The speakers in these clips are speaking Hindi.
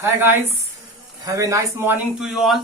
Hi guys, have a nice morning to you all.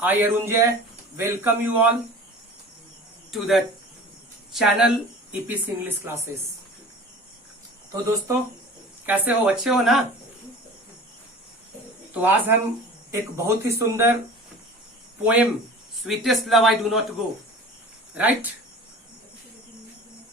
I Arunjay welcome you all to the channel EPC English Classes. तो दोस्तों कैसे हो, अच्छे हो ना? तो आज हम एक बहुत ही सुंदर poem sweetest love I do not go, right?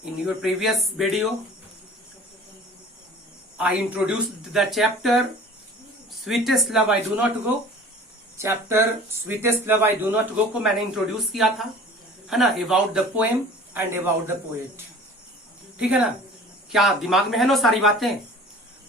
In your previous video I introduced the chapter Sweetest Love I Do Not Go. Chapter sweetest love I do not गो को मैंने इंट्रोड्यूस किया था, है ना, about the poem and about the poet. ठीक है ना? क्या दिमाग में है ना सारी बातें?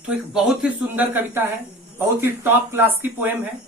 तो एक बहुत ही सुंदर कविता है, बहुत ही टॉप क्लास की पोएम है.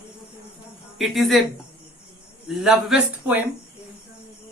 इट इज ए लववेस्ट पोएम,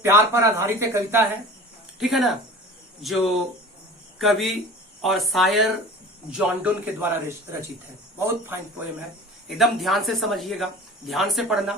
प्यार पर आधारित एक कविता है. ठीक है ना? जो कवि और शायर जॉन डोन के द्वारा रचित है. बहुत फाइन पोएम है, एकदम ध्यान से समझिएगा, ध्यान से पढ़ना.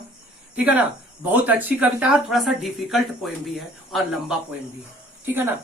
ठीक है ना? बहुत अच्छी कविता है, थोड़ा सा डिफिकल्ट पोएम भी है और लंबा पोएम भी है. ठीक है ना?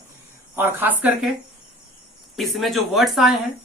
और खास करके इसमें जो वर्ड्स आए हैं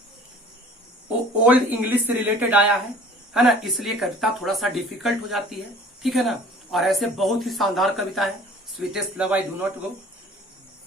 वो ओल्ड इंग्लिश से रिलेटेड आया है ना, इसलिए कविता थोड़ा सा डिफिकल्ट हो जाती है. ठीक है ना? और ऐसे बहुत ही शानदार कविता है sweetest love I do not गो.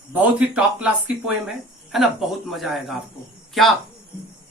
बहुत ही टॉप क्लास की पोएम है ना, बहुत मजा आएगा आपको. क्या?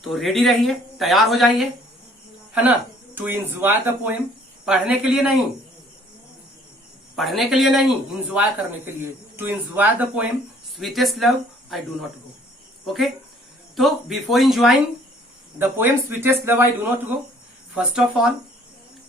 तो रेडी रहिए, तैयार हो जाइए, है ना, टू एंजॉय द पोएम. पढ़ने के लिए नहीं, पढ़ने के लिए नहीं, एंजॉय करने के लिए. To enjoy the poem sweetest love I do not go. Okay? तो before enjoying the poem sweetest love I do not go, first of all,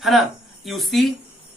है ना, यू सी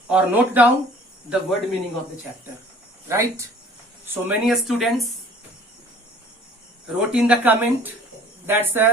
और note down the word meaning of the chapter, right? So many students wrote in the comment that sir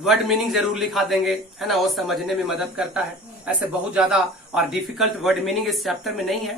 word meaning जरूर लिखा देंगे, है ना, वो समझने में मदद करता है. ऐसे बहुत ज्यादा और डिफिकल्ट वर्ड मीनिंग इस चैप्टर में नहीं है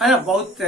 ना, बहुत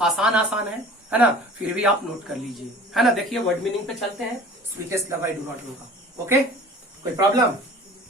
आसान है ना, फिर भी आप नोट कर लीजिए, है ना. देखिए वर्ड मीनिंग पे चलते हैं sweetest love I do not go का. ओके, कोई प्रॉब्लम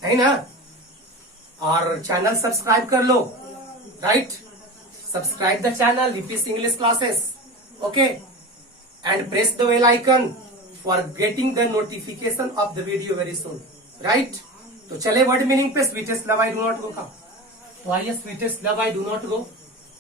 नहीं ना? और चैनल सब्सक्राइब कर लो, right? Subscribe the channel EPC English Classes, okay, and press the bell icon for getting the notification of the video very soon, right? तो चले वर्ड मीनिंग पे sweetest love I do not go का. तो आइए sweetest love I do not go,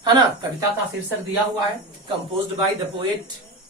है ना, कविता का शीर्षक दिया हुआ है, composed by the poet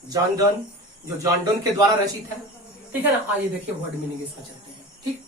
John Donne, जो जॉन डोन के द्वारा रचित है. ठीक है ना? आइए देखिए वर्ड मीनिंग इसका चलते हैं. ठीक,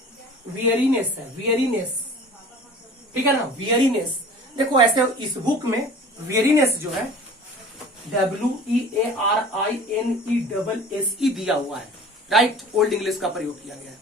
वियरीनेस है, वियरीनेस. ठीक है ना? वियरीनेस. देखो ऐसे इस बुक में वेरीनेस जो है WEARINESSE दिया हुआ है, राइट? ओल्ड इंग्लिश का प्रयोग किया गया है,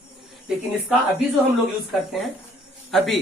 लेकिन इसका अभी जो हम लोग यूज करते हैं अभी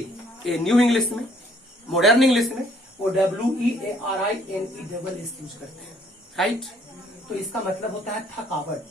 न्यू इंग्लिश में, मॉडर्न इंग्लिश में, वो WEARINESS यूज करते हैं, राइट? तो इसका मतलब होता है थकावट.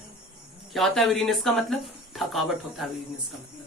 क्या होता है वेरीनेस का मतलब? थकावट होता है वेरीनेस का मतलब.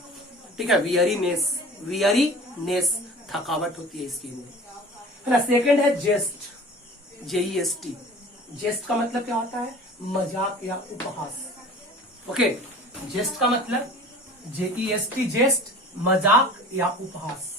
ठीक है? वियरीनेस, वियरीनेस थकावट होती है इसकी, है ना. सेकेंड है जेस्ट, JEST. जेस्ट का मतलब क्या होता है? मजाक या उपहास. ओके, जेस्ट का मतलब JEST, जेस्ट, मजाक या उपहास.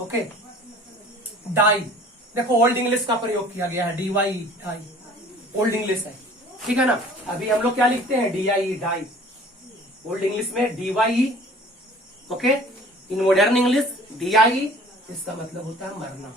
ओके. डाई, देखो ओल्ड इंग्लिश का प्रयोग किया गया है, DYE, डाई ओल्ड इंग्लिश है. ठीक है ना? अभी हम लोग क्या लिखते हैं? DIE, die. ओल्ड इंग्लिश में DYE, ओके. इन मॉडर्न इंग्लिश DIE, इसका मतलब होता है मरना,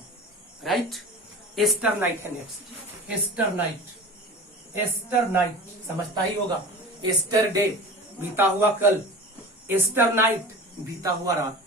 राइट? एस्टर नाइट है next. Yesternight, yesternight समझता ही होगा. एस्टर डे, बीता हुआ कल. एस्टर नाइट, बीता हुआ रात.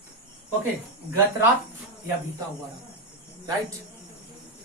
ओके, गत रात या बीता हुआ रात, राइट?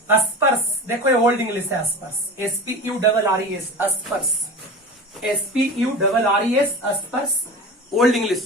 अस्पर्श, देखो ये ओल्ड इंग्लिश है, अस्पर्श, SPURRES, अस्पर्श, SPURRES, अस्पर्श, ओल्ड इंग्लिश.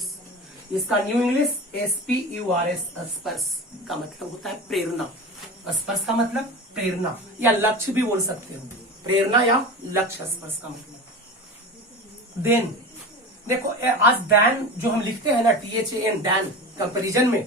इसका न्यू इंग्लिश SPURS, अस्पर्श का मतलब होता है प्रेरणा. स्पर्श का मतलब प्रेरणा या लक्ष्य भी बोल सकते हो, प्रेरणा या लक्ष्य, स्पर्श का मतलब. देन, देखो आज दैन जो हम लिखते हैं ना, THAN, दैन, कंपैरिजन में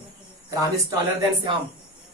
Ram is taller than Shyam,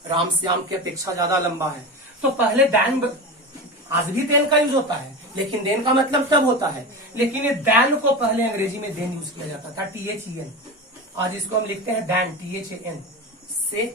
Ram Shyam की अपेक्षा ज्यादा लंबा है. तो पहले दैन, आज भी देन का यूज होता है, लेकिन देन का मतलब तब होता है, लेकिन ये दैन को पहले अंग्रेजी में देन यूज किया जाता था, THEN. आज इसको हम लिखते हैं दैन, THAN. से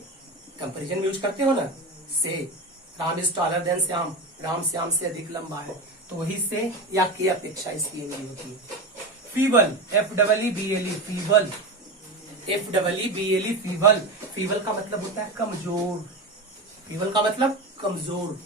कंपैरिजन में यूज करते हो ना, से. Ram is taller than Shyam, Ram Shyam से अधिक लंबा है, तो वही से या के अपेक्षा इसकी होती है. Feeble, FEEBLE, feeble. FEEBLE फीवल। फीवल का मतलब होता है कमजोर। फीवल का मतलब कमजोर।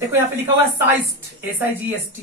देखो यहाँ पे लिखा हुआ है साइस्ट, SIGST,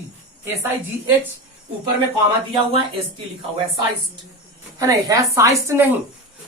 SIGH ऊपर में कॉमा दिया हुआ है, ST लिखा हुआ है, साइस्ट है ना, है साइस्ट नहीं।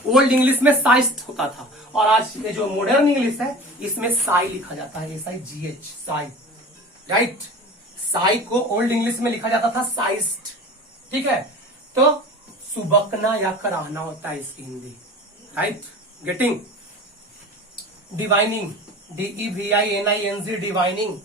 ओल्ड इंग्लिश में साइस्ट होता था और आज ये जो मॉडर्न इंग्लिश है इसमें साई लिखा जाता है, SIGH, साई, राइट। साई को ओल्ड इंग्लिश में लिखा जाता था साइस्ट, ठीक है। तो सुबकना या कराहना होता है इसकी Hindi, right. Getting. Divining, DEVINING, divining,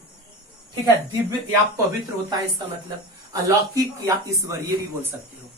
ठीक है। दिव्य या पवित्र होता है इसका मतलब। अलौकिक या ईश्वरीय भी बोल सकते हो,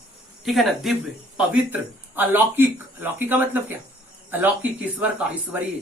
ठीक है ना। दिव्य, पवित्र, अलौकिक। अलौकिक का मतलब क्या? अलौकिक, ईश्वर का, ईश्वरीय,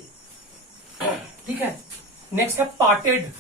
ठीक है। नेक्स्ट है parted.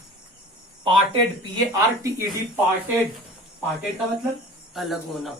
Parted, PARTED, parted. Parted का मतलब अलग होना।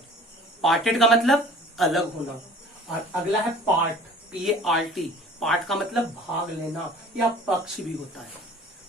पार्टेड का मतलब अलग होना। और अगला है पार्ट, PART। पार्ट का मतलब भाग लेना या पक्ष भी होता है।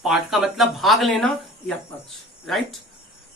पार्ट का मतलब भाग लेना या पक्ष, राइट।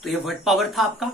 तो ये वर्ड पावर था आपका,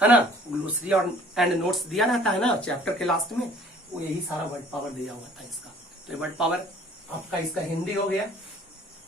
है ना। ग्लोसरी और एंड नोट्स दिया रहता है ना चैप्टर के लास्ट में, वो यही सारा वर्ड पावर दिया हुआ था इसका। तो ये वर्ड पावर आपका इसका हिंदी हो गया।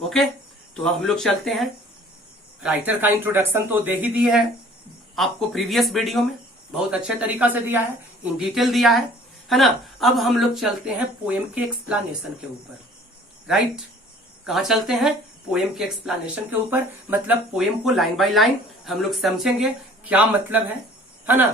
ओके, तो अब हम लोग चलते हैं। राइटर का इंट्रोडक्शन तो दे ही दिए है आपको प्रीवियस वीडियो में, बहुत अच्छे तरीका से दिया है, इन डिटेल दिया है ना। अब हम लोग चलते हैं पोएम के एक्सप्लेनेशन के ऊपर, राइट। कहा चलते हैं? पोएम के एक्सप्लेनेशन के ऊपर, मतलब पोएम को लाइन बाय लाइन हम लोग समझेंगे क्या मतलब है ना।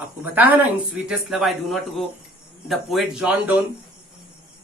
आपको बताया है ना, in sweetest love I do not go, the poet John Donne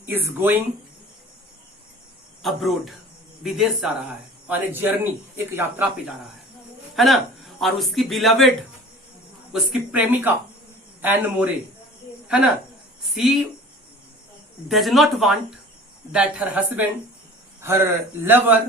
is going abroad, विदेश जा रहा है, ऑन ए जर्नी, एक यात्रा पे जा रहा है ना। और उसकी बिलवेड, उसकी प्रेमिका एन मोरे, है ना, she does not want that her husband, her lover,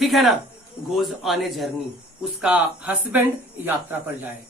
ठीक है ना, गोज ऑन ए जर्नी, उसका हस्बैंड यात्रा पर जाए,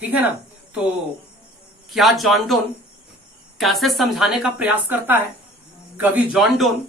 ठीक है ना। तो क्या जॉन डोन कैसे समझाने का प्रयास करता है कवि John Donne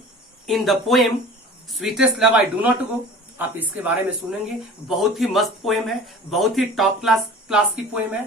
in the poem sweetest love I do not go, आप इसके बारे में सुनेंगे। बहुत ही मस्त पोएम है, बहुत ही टॉप क्लास की पोएम है,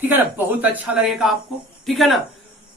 ठीक है ना, बहुत अच्छा लगेगा आपको, ठीक है ना।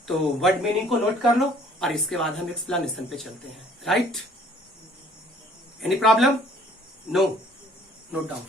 तो वर्ड मीनिंग को नोट कर लो और इसके बाद हम एक्सप्लेनेशन पे चलते हैं, right. Any problem? No, note down.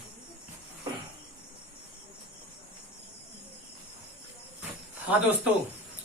हाँ दोस्तों,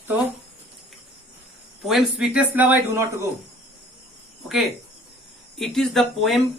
तो poem sweetest love I do not go, okay, it is the poem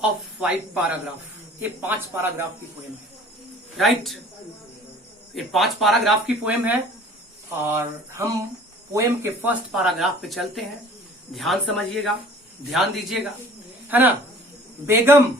of 5 paragraph. ये 5 पैराग्राफ की पोएम है, राइट। ये 5 पैराग्राफ की पोएम है और हम पोएम के फर्स्ट पैराग्राफ पे चलते हैं। ध्यान समझिएगा, ध्यान दीजिएगा, है ना। बेगम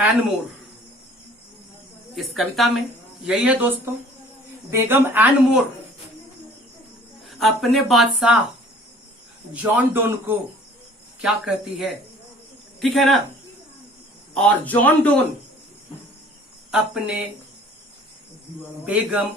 एन मोर, इस कविता में यही है दोस्तों। बेगम एन मोर अपने बादशाह जॉन डोन को क्या कहती है, ठीक है ना। और जॉन डोन अपने बेगम,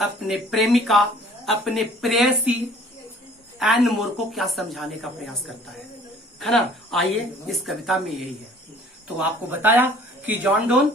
अपने प्रेमिका, अपने प्रेयसी एन मोर को क्या समझाने का प्रयास करता है ना। आइए, इस कविता में यही है। तो आपको बताया कि जॉन डोन,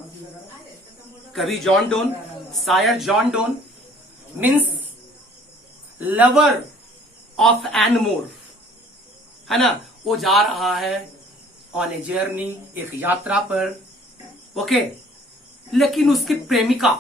कवि जॉन डोन, शायर John Donne means lover of an amour, है ना। वो जा रहा है ऑन ए जर्नी, एक यात्रा पर, ओके। लेकिन उसकी प्रेमिका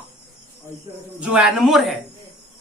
जो एनमोर है,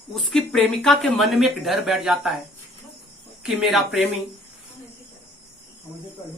उसकी प्रेमिका के मन में एक डर बैठ जाता है कि मेरा प्रेमी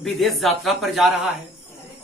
विदेश यात्रा पर जा रहा है,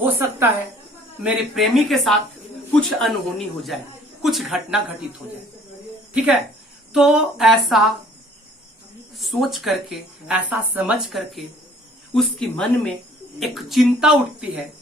हो सकता है मेरे प्रेमी के साथ कुछ अनहोनी हो जाए, कुछ घटना घटित हो जाए, ठीक है। तो ऐसा सोच करके, ऐसा समझ करके उसकी मन में एक चिंता उठती है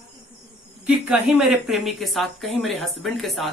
कि कहीं मेरे प्रेमी के साथ, कहीं मेरे हस्बैंड के साथ,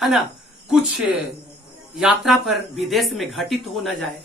है ना, कुछ यात्रा पर विदेश में घटित हो न जाए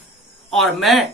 और मैं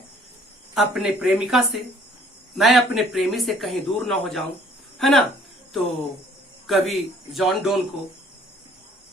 अपने प्रेमिका से, मैं अपने प्रेमी से कहीं दूर ना हो जाऊं, है ना। तो कवि जॉन डोन को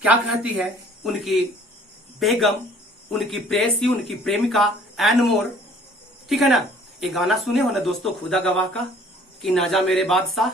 क्या कहती है उनकी बेगम, उनकी प्रेयसी, उनकी प्रेमिका एन मोर, ठीक है ना। ये गाना सुने हो ना दोस्तों, खुदा गवाह का, कि ना जा मेरे बादशाह,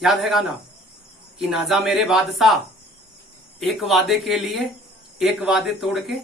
याद है गाना, कि ना जा मेरे बादशाह, एक वादे के लिए एक वादे तोड़ के,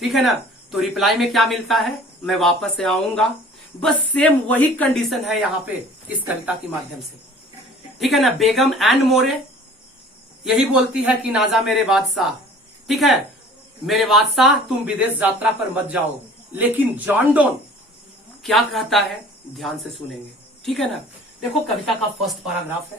ठीक है ना। तो रिप्लाई में क्या मिलता है, मैं वापस से आऊंगा। बस सेम वही कंडीशन है यहां पे इस कविता के माध्यम से, ठीक है ना। बेगम एंड मोरे यही बोलती है कि नाजा मेरे बादशाह, ठीक है, मेरे बादशाह तुम विदेश यात्रा पर मत जाओ। लेकिन जॉन डोन क्या कहता है, ध्यान से सुनेंगे, ठीक है ना। देखो कविता का फर्स्ट पैराग्राफ है,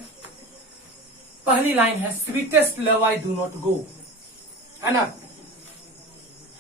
पहली लाइन है, sweetest love I do not go, है ना।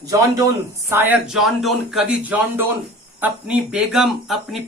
जॉन डोन, शायर जॉन डोन, कवि जॉन डोन अपनी बेगम, अपनी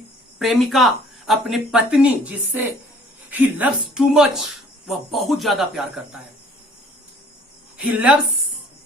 प्रेमिका, अपनी पत्नी जिससे ही लव्स टू मच, वह बहुत ज्यादा प्यार करता है। He loves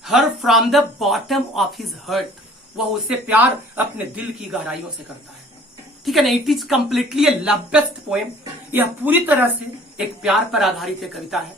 her from the bottom of his heart, वह उससे प्यार अपने दिल की गहराइयों से करता है, ठीक है ना। It is completely A love based poem, यह पूरी तरह से एक प्यार पर आधारित एक कविता है,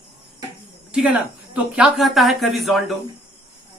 ठीक है ना। तो क्या कहता है कवि जॉन डोन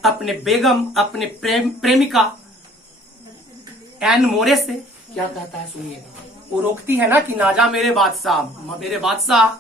अपने बेगम, अपने प्रेमिका एन मोरे से, क्या कहता है सुनिएगा। वो रोकती है ना कि नाजा मेरे बादशाह, मेरे बादशाह,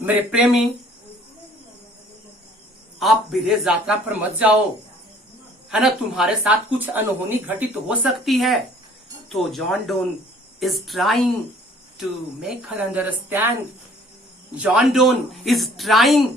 मेरे प्रेमी, आप विदेश यात्रा पर मत जाओ, है ना, तुम्हारे साथ कुछ अनहोनी घटित हो सकती है। तो John Donne is trying to make her understand, John Donne is trying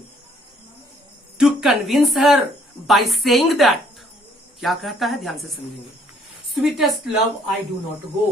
to convince her by saying that, क्या कहता है ध्यान से समझेंगे, sweetest love I do not go.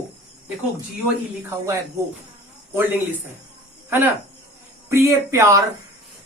देखो GOE लिखा हुआ है, गो ओल्ड इंग्लिश है ना। प्रिय प्यार,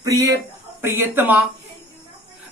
प्रिय प्रियतमा,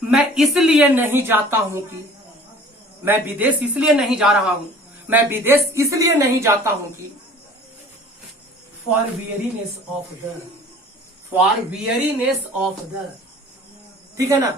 मैं इसलिए नहीं जाता हूं कि, मैं विदेश इसलिए नहीं जा रहा हूं, मैं विदेश इसलिए नहीं जाता हूं कि for weariness of the, for weariness of the, ठीक है ना,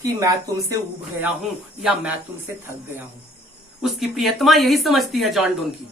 कि मैं तुमसे उब गया हूं या मैं तुमसे थक गया हूं। उसकी प्रियतमा यही समझती है जॉन डोन की,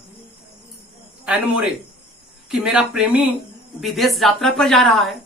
एन मोरे, कि मेरा प्रेमी विदेश यात्रा पर जा रहा है,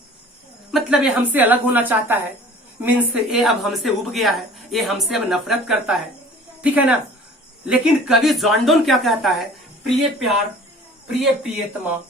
मतलब ये हमसे अलग होना चाहता है, मीन्स ये अब हमसे उब गया है, ये हमसे अब नफरत करता है, ठीक है ना। लेकिन कवि जॉन डोन क्या कहता है, प्रिय प्यार, प्रिय प्रियतमा,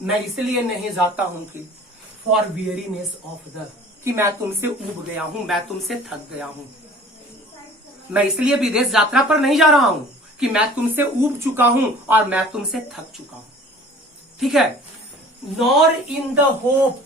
मैं इसलिए नहीं जाता हूं कि फॉर वियरीनेस ऑफ द, कि मैं तुमसे उब गया हूं, मैं तुमसे थक गया हूं। मैं इसलिए विदेश यात्रा पर नहीं जा रहा हूं कि मैं तुमसे उब चुका हूं और मैं तुमसे थक चुका हूं, ठीक है। नॉर इन द होप,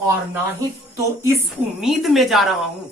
और ना ही तो इस उम्मीद में जा रहा हूं,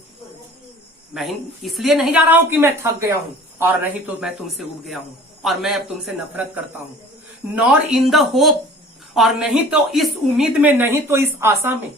मैं इसलिए नहीं जा रहा हूं कि मैं थक गया हूं, और नहीं तो मैं तुमसे उब गया हूं और मैं अब तुमसे नफरत करता हूं। नॉर इन द होप, और नहीं तो इस उम्मीद में, नहीं तो इस आशा में,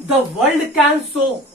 द वर्ल्ड कैन शो,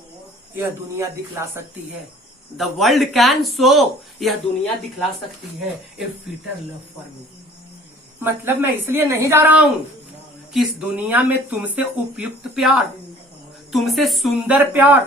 यह दुनिया दिखला सकती है, द वर्ल्ड कैन शो, यह दुनिया दिखला सकती है ए फिटर लव फॉर मी। मतलब मैं इसलिए नहीं जा रहा हूं कि इस दुनिया में तुमसे उपयुक्त प्यार, तुमसे सुंदर प्यार,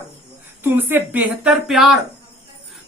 तुमसे बेहतर प्यार,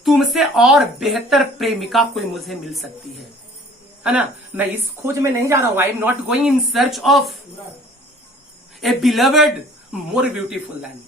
तुमसे और बेहतर प्रेमिका कोई मुझे मिल सकती है ना। मैं इस खोज में नहीं जा रहा हूं, I am not going in search of A beloved more beautiful then,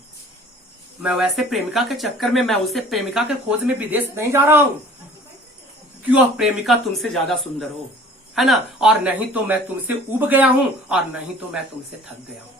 मैं वैसे प्रेमिका के चक्कर में, मैं उसे प्रेमिका के खोज में विदेश नहीं जा रहा हूं कि वह प्रेमिका तुमसे ज्यादा सुंदर हो, है ना, और नहीं तो मैं तुमसे उब गया हूं और नहीं तो मैं तुमसे थक गया हूं,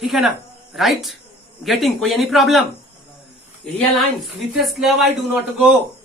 ठीक है ना। राइट, गेटिंग, कोई any problem. Real line, sweetest love I do not go,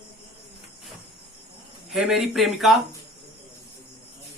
हे मेरी प्रेमिका,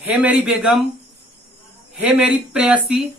हे मेरी बेगम, हे मेरी प्रेयसी,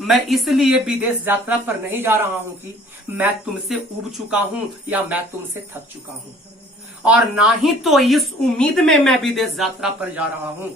मैं इसलिए विदेश यात्रा पर नहीं जा रहा हूं कि मैं तुमसे उब चुका हूं या मैं तुमसे थक चुका हूं, और ना ही तो इस उम्मीद में मैं विदेश यात्रा पर जा रहा हूं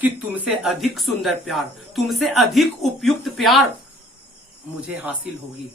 कि तुमसे अधिक सुंदर प्यार, तुमसे अधिक उपयुक्त प्यार मुझे हासिल होगी।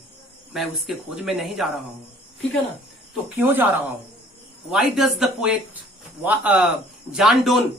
मैं उसके खोज में नहीं जा रहा हूं, ठीक है ना। तो क्यों जा रहा हूं? Why does the poet John Donne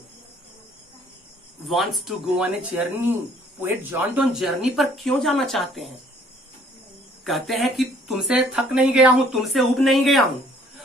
wants to go on a journey? Poet John Donne journey पर क्यों जाना चाहते हैं? कहते हैं कि तुमसे थक नहीं गया हूं, तुमसे उब नहीं गया हूं,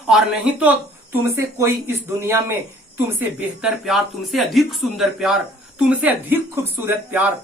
और नहीं तो तुमसे कोई इस दुनिया में तुमसे बेहतर प्यार, तुमसे अधिक सुंदर प्यार, तुमसे अधिक खूबसूरत प्यार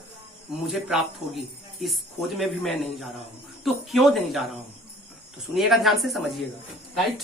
मुझे प्राप्त होगी। इस खोज में भी मैं नहीं जा रहा हूं। तो क्यों नहीं जा रहा हूं? तो सुनिएगा, ध्यान से समझिएगा। Right,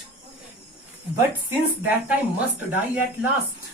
but since that I must die at last,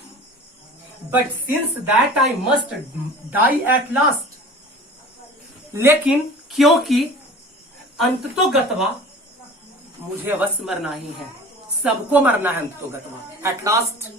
but since that I must die at last, लेकिन क्योंकि अंततोगत्वा मुझे अवश्य मरना ही है। सबको मरना है अंतोगत्वा। At last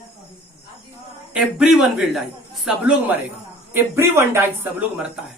everyone will die, सब लोग मरेगा। एवरीवन डाई, सब लोग मरता है।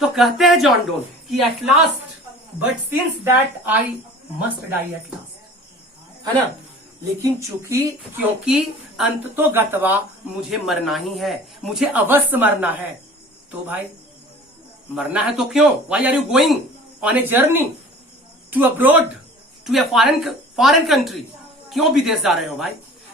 तो कहते हैं जॉन डोन कि at last, but since that I must die at last, है ना। लेकिन क्योंकि अंततोगत्वा मुझे मरना ही है, मुझे अवश्य मरना है। तो भाई मरना है तो क्यों? Why are you going on a journey to abroad, to a foreign country? क्यों विदेश जा रहे हो भाई?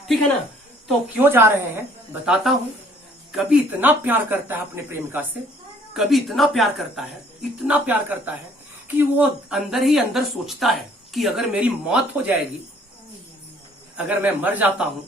ठीक है ना। तो क्यों जा रहे हैं बताता हूं। कभी इतना प्यार करता है अपने प्रेमिका से, कभी इतना प्यार करता है, इतना प्यार करता है कि वो अंदर ही अंदर सोचता है कि अगर मेरी मौत हो जाएगी, अगर मैं मर जाता हूं,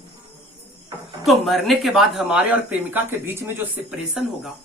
तो मरने के बाद हमारे और प्रेमिका के बीच में जो सेपरेशन होगा,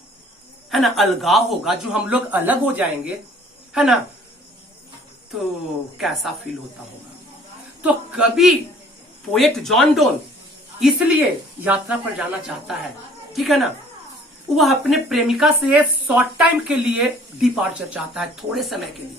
है ना, अलगाव होगा, जो हम लोग अलग हो जाएंगे, है ना, तो कैसा फील होता होगा। तो कभी पोएट जॉन डोन इसलिए यात्रा पर जाना चाहता है, ठीक है ना। वह अपने प्रेमिका से शॉर्ट टाइम के लिए डिपार्चर चाहता है, थोड़े समय के लिए।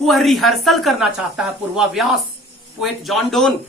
वह रिहर्सल करना चाहता है, पूर्वाभ्यास। पोएट जॉन डोन,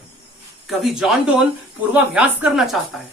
कभी जॉन डोन पूर्वाभ्यास करना चाहता है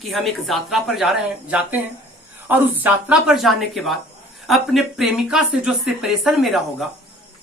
कि हम एक यात्रा पर जाते हैं, और उस यात्रा पर जाने के बाद अपने प्रेमिका से जो सेपरेशन मेरा होगा,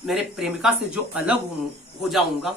मेरे प्रेमिका से जो अलग हो जाऊंगा,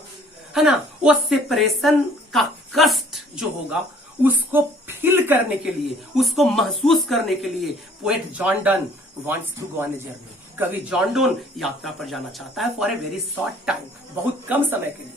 है ना, वो सेपरेशन का कष्ट जो होगा उसको फील करने के लिए, उसको महसूस करने के लिए poet John Donne wants to go on a journey. कभी जॉन डोन यात्रा पर जाना चाहता है for a very short time, बहुत कम समय के लिए।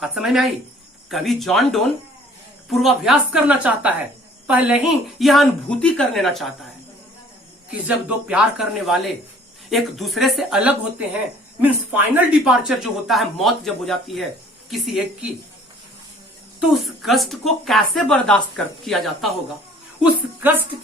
बात समझ में आई? कभी जॉन डोन पूर्वाभ्यास करना चाहता है, पहले ही यह अनुभूति कर लेना चाहता है कि जब दो प्यार करने वाले एक दूसरे से अलग होते हैं, मीन्स फाइनल डिपार्चर जो होता है, मौत जब हो जाती है किसी एक की, तो उस कष्ट को कैसे बर्दाश्त किया जाता होगा। उस कष्ट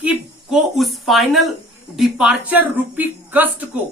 को, उस फाइनल डिपार्चर रूपी कष्ट को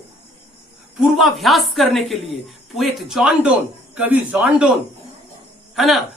पूर्वाभ्यास करने के लिए पोएट जॉन डोन, कवि जॉन डोन, है ना,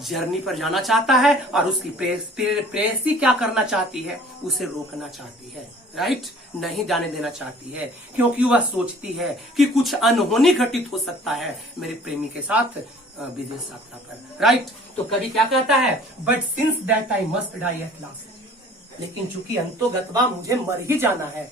जर्नी पर जाना चाहता है। और उसकी प्रेयसी क्या करना चाहती है? उसे रोकना चाहती है, राइट, नहीं जाने देना चाहती है, क्योंकि वह सोचती है कि कुछ अनहोनी घटित हो सकता है मेरे प्रेमी के साथ विदेश यात्रा पर, राइट। तो कभी क्या कहता है? But since that I must die at last, लेकिन चूंकि अंतोगत्वा मुझे मर ही जाना है।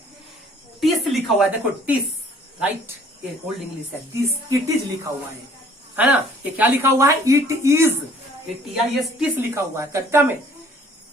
टिस लिखा हुआ है, देखो टिस, राइट, ये ओल्ड इंग्लिश है, दिस इट इज लिखा हुआ है ना। ये क्या लिखा हुआ है? इट इज, TIS टिस लिखा हुआ है कविता में।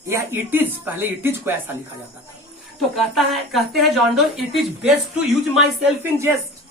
यह इट इज, पहले इट इज को ऐसा लिखा जाता था। तो कहते हैं John Donne, it is best to use myself in jest,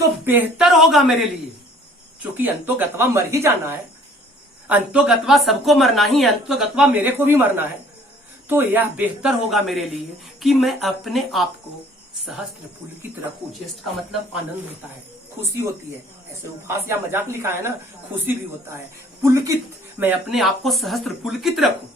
तो बेहतर होगा मेरे लिए, क्योंकि अंतोगत्वा मर ही जाना है, अंतोगत्वा सबको मरना ही है, अंतोगत्वा मेरे को भी मरना है। तो यह बेहतर होगा मेरे लिए कि मैं अपने आप को सहस्त्र पुलकित रखूं। जेस्ट का मतलब आनंद होता है, खुशी होती है, ऐसे उपहास या मजाक लिखा है ना, खुशी भी होता है। पुलकित, मैं अपने आप को सहस्त्र पुलकित रखूं।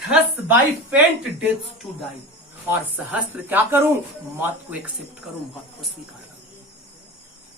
थस बाई फेंट डेथ टू डाई, और सहस्त्र क्या करूं? मौत को एक्सेप्ट करूं, मौत को स्वीकार करूं।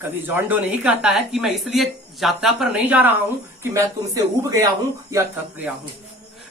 कभी जॉन डोन नहीं कहता है कि मैं इसलिए यात्रा पर नहीं जा रहा हूं कि मैं तुमसे उब गया हूं या थक गया हूं,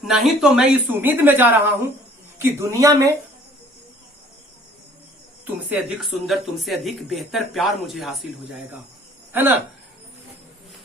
नहीं तो मैं इस उम्मीद में जा रहा हूं कि दुनिया में तुमसे अधिक सुंदर, तुमसे अधिक बेहतर प्यार मुझे हासिल हो जाएगा, है ना।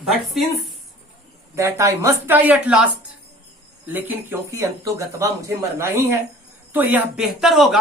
But since that I must die at last, लेकिन क्योंकि अंतोगत्वा मुझे मरना ही है, तो यह बेहतर होगा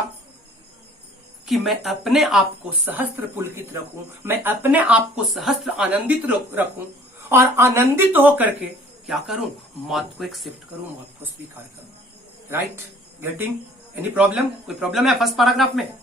कि मैं अपने आप को सहस्त्र पुलकित रखूं, मैं अपने आप को सहस्त्र आनंदित रखूं, और आनंदित होकर के क्या करूं? मौत को एक्सेप्ट करूं, मौत को स्वीकार करूं, राइट। Getting any problem? कोई प्रॉब्लम है फर्स्ट पैराग्राफ में?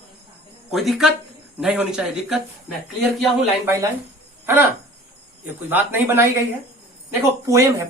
कोई दिक्कत नहीं होनी चाहिए। दिक्कत मैं क्लियर किया हूं लाइन बाय लाइन, है ना, ये कोई बात नहीं बनाई गई है। देखो पोएम है,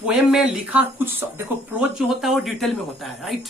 पोएम में लिखा कुछ, देखो प्रोज जो होता है वो डिटेल में होता है, राइट।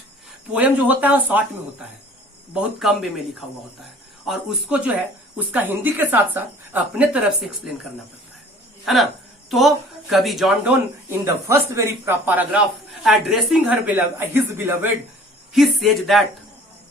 पोएम जो होता है वो शॉर्ट में होता है, बहुत कम वे में लिखा हुआ होता है, और उसको जो है उसका हिंदी के साथ साथ अपने तरफ से एक्सप्लेन करना पड़ता है ना। तो कवि John Donne in the first very paragraph addressing his beloved, he says that,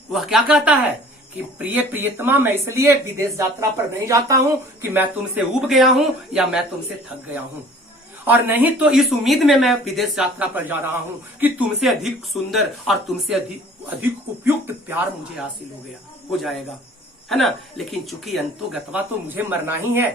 वह क्या कहता है कि प्रियतमा, मैं इसलिए विदेश यात्रा पर नहीं जाता हूं कि मैं तुमसे उब गया हूं या मैं तुमसे थक गया हूं, और नहीं तो इस उम्मीद में मैं विदेश यात्रा पर जा रहा हूं कि तुमसे अधिक सुंदर और तुमसे अधिक उपयुक्त प्यार मुझे हासिल हो जाएगा, है ना। लेकिन चूंकि अंतोगत्वा तो मुझे मरना ही है,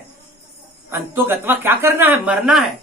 अंतोगत्वा क्या करना है, मरना है।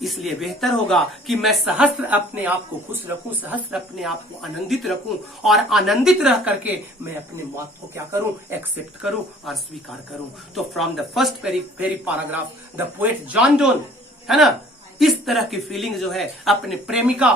इसलिए बेहतर होगा कि मैं सहस्त्र अपने आप को खुश रखूं, सहस्त्र अपने आप को आनंदित रखूं, और आनंदित रह करके मैं अपने मौत को क्या करूं, एक्सेप्ट करूं और स्वीकार करूं। तो from the first very paragraph the poet John Donne, है ना, इस तरह की फीलिंग जो है अपने प्रेमिका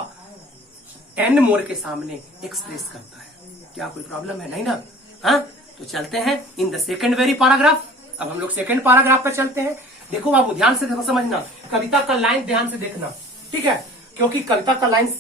एन मोर के सामने एक्सप्रेस करता है। क्या कोई प्रॉब्लम है? नहीं ना? हाँ, तो चलते हैं in the second very paragraph. अब हम लोग सेकेंड पैराग्राफ पे चलते हैं। देखो बाबू, ध्यान से देखो, समझना, कविता का लाइन ध्यान से देखना, ठीक है, क्योंकि कविता का लाइन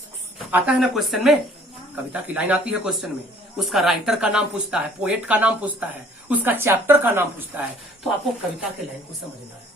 आता है ना क्वेश्चन में, कविता की लाइन आती है क्वेश्चन में, उसका राइटर का नाम पूछता है, पोएट का नाम पूछता है, उसका चैप्टर का नाम पूछता है, तो आपको कविता के लाइन को समझना है।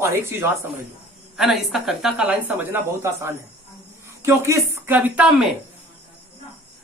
और एक चीज और समझ लो, है ना, इसका कविता का लाइन समझना बहुत आसान है, क्योंकि इस कविता में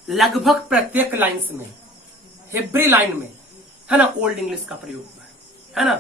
लगभग प्रत्येक लाइन्स में, एवरी लाइन में, है ना, ओल्ड इंग्लिश का प्रयोग है ना।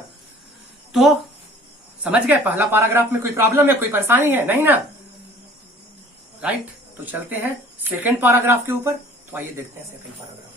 तो समझ गए, पहला पैराग्राफ में कोई प्रॉब्लम है, कोई परेशानी है? नहीं ना, राइट। तो चलते हैं सेकंड पैराग्राफ के ऊपर। तो आइए देखते हैं सेकंड पैराग्राफ।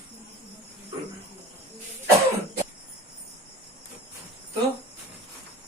तो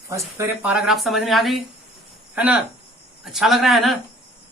फर्स्ट पैराग्राफ समझ में आ गई, है ना, अच्छा लग रहा है ना,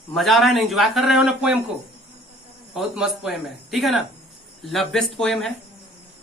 मजा आ रहा है ना, एंजॉय कर रहे हो ना पोएम को? बहुत मस्त पोएम है, ठीक है ना, लव बेस्ट पोएम है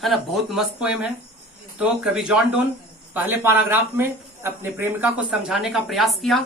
ना, बहुत मस्त पोएम है। तो कवि जॉन डोन पहले पैराग्राफ में अपने प्रेमिका को समझाने का प्रयास किया,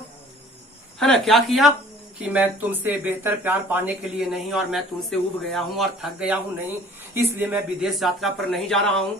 है ना, क्या किया कि मैं तुमसे बेहतर प्यार पाने के लिए नहीं, और मैं तुमसे उब गया हूं और थक गया हूं नहीं, इसलिए मैं विदेश यात्रा पर नहीं जा रहा हूं,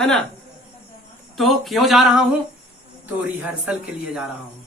है ना। तो क्यों जा रहा हूं? तो रिहर्सल के लिए जा रहा हूं,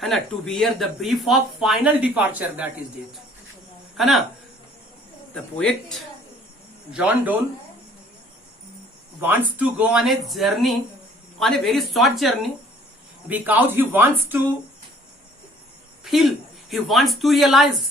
है ना, to bear the brief of final departure that is death, है ना। The poet John Donne wants to go on a journey, on a very short journey, because he wants to feel, he wants to realize,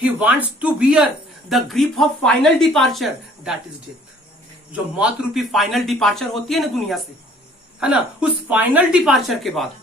he wants to bear the grief of final departure that is death. जो मौत रूपी फाइनल डिपार्चर होती है ना दुनिया से, है ना, उस फाइनल डिपार्चर के बाद,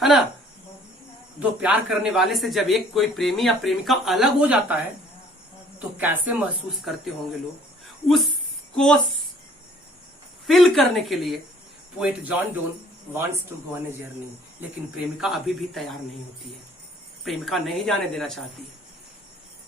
है ना, दो प्यार करने वाले से जब एक कोई प्रेमी या प्रेमिका अलग हो जाता है तो कैसे महसूस करते होंगे लोग। उसको फील करने के लिए poet John Donne wants to go on a journey, लेकिन प्रेमिका अभी भी तैयार नहीं होती है, प्रेमिका नहीं जाने देना चाहती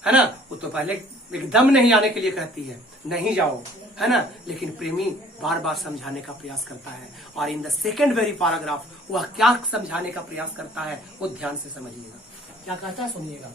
है ना। वो तो पहले एकदम नहीं आने के लिए कहती है, नहीं जाओ, है ना, लेकिन प्रेमी बार बार समझाने का प्रयास करता है। और in the second very paragraph वह क्या समझाने का प्रयास करता है वो ध्यान से समझिएगा। क्या कहता है सुनिएगा।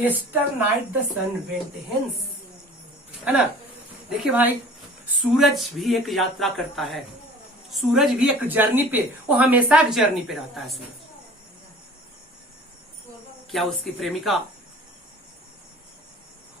Yesternight the sun went hence, है ना। देखिए भाई, सूरज भी एक यात्रा करता है, सूरज भी एक जर्नी पे, वो हमेशा एक जर्नी पे रहता है सूरज। क्या उसकी प्रेमिका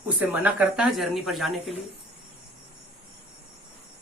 उसे मना करता है जर्नी पर जाने के लिए?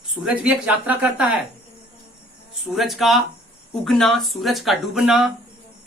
सूरज भी एक यात्रा करता है, सूरज का उगना, सूरज का डूबना,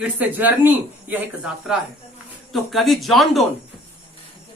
इट्स ए जर्नी, यह एक यात्रा है। तो कवि जॉन डोन,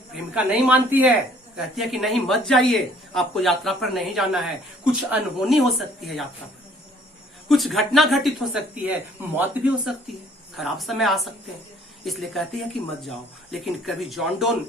प्रेमिका नहीं मानती है, कहती है कि नहीं मत जाइए, आपको यात्रा पर नहीं जाना है, कुछ अनहोनी हो सकती है यात्रा पर, कुछ घटना घटित हो सकती है, मौत भी हो सकती है, खराब समय आ सकते हैं, इसलिए कहती है कि मत जाओ। लेकिन कवि जॉन डोन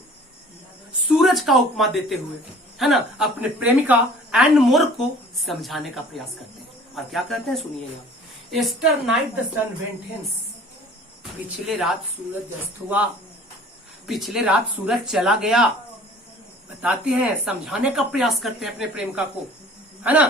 सूरज का उपमा देते हुए, है ना, अपने प्रेमिका एन मोर को समझाने का प्रयास करते हैं। और क्या कहते हैं सुनिएगा। Yesternight the sun went hence, पिछले रात सूरज अस्त हुआ, पिछले रात सूरज चला गया। बताते हैं, समझाने का प्रयास करते हैं अपने प्रेमिका को, है ना।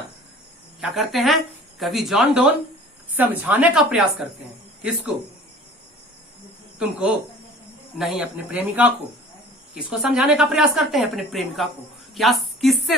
क्या करते हैं कवि जॉन डोन? समझाने का प्रयास करते हैं। किसको? तुमको नहीं, अपने प्रेमिका को। किसको समझाने का प्रयास करते हैं? अपने प्रेमिका को। क्या? किससे?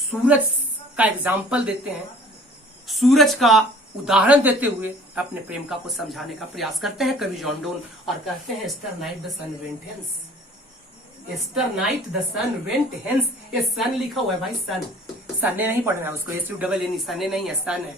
सूरज का एग्जाम्पल देते हैं, सूरज का उदाहरण देते हुए अपने प्रेमिका को समझाने का प्रयास करते हैं कवि जॉन डोन। और कहते हैं yesternight the sun went hence, yesternight the sun went hence. ये सन लिखा हुआ है भाई, सन, सने नहीं पढ़ना है उसको, SUNNE, सने नहीं है, सन है।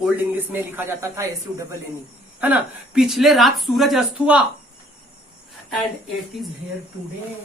ओल्ड इंग्लिश में लिखा जाता था SUNNE, है ना। पिछले रात सूरज अस्त हुआ, and it is here today,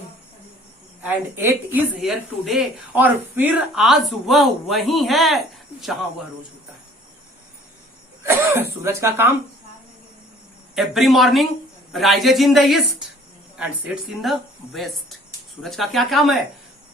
and it is here today. और फिर आज वह वही है जहां वह रोज होता है। सूरज का काम every morning rises in the east and sets in the west. सूरज का क्या काम है?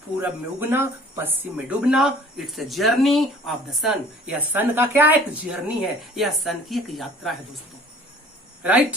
पूरब में उगना, पश्चिम में डूबना। It's a journey of the sun. यह सन का क्या है? एक जर्नी है, यह सन की एक यात्रा है दोस्तों, राइट।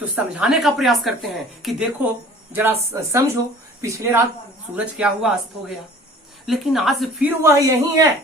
तो समझाने का प्रयास करते हैं कि देखो जरा समझो, पिछले रात सूरज क्या हुआ? अस्त हो गया, लेकिन आज फिर वह यही है।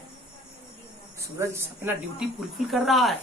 सूरज अपना ड्यूटी फुलफिल कर रहा है।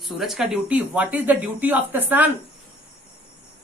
सूरज का duty, what is the duty of the sun?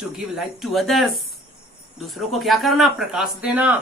To give light to others. दूसरों को क्या करना? प्रकाश देना।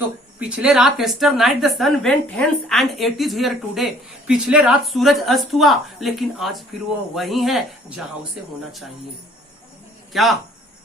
तो पिछले रात yesternight the sun went hence and it is here today. पिछले रात सूरज अस्त हुआ, लेकिन आज फिर वो वही है जहां उसे होना चाहिए। क्या?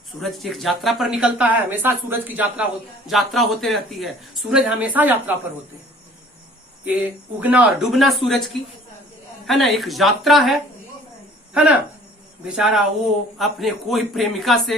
सूरज एक यात्रा पर निकलता है, हमेशा सूरज की यात्रा होते रहती है। सूरज हमेशा यात्रा पर होते हैं। ये उगना और डूबना सूरज की है ना, एक यात्रा है ना। बेचारा वो अपने कोई प्रेमिका से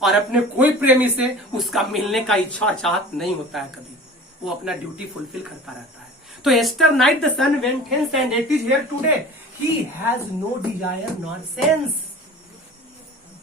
और अपने कोई प्रेमी से उसका मिलने का इच्छा और चाहत नहीं होता है कभी। वो अपना ड्यूटी फुलफिल करता रहता है। तो yesternight the sun went hence and it is here today. He has no desire nor sense.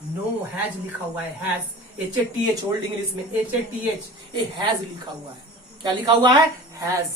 No has लिखा हुआ है, हैज, HATH ओल्ड इंग्लिश में HATH, ये हैज लिखा हुआ है। क्या लिखा हुआ है? Has.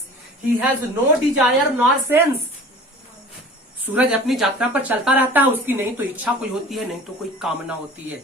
He has no desire nor sense. सूरज अपनी यात्रा पर चलता रहता है, उसकी नहीं तो इच्छा कोई होती है, नहीं तो कोई कामना होती है।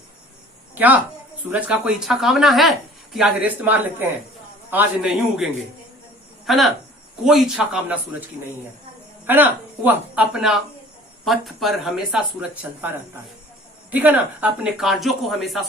क्या सूरज का कोई इच्छा कामना है कि आज रेस्ट मार लेते हैं, आज नहीं उगेंगे, है ना? कोई इच्छा कामना सूरज की नहीं है ना। वह अपना पथ पर हमेशा सूरज चलता रहता है, ठीक है ना। अपने कार्यों को हमेशा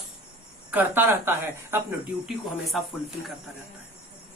करता रहता है, अपने ड्यूटी को हमेशा फुलफिल करता रहता है।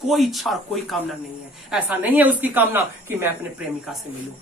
कोई इच्छा और कोई कामना नहीं है। ऐसा नहीं है उसकी कामना कि मैं अपने प्रेमिका से मिलूं,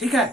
ठीक है।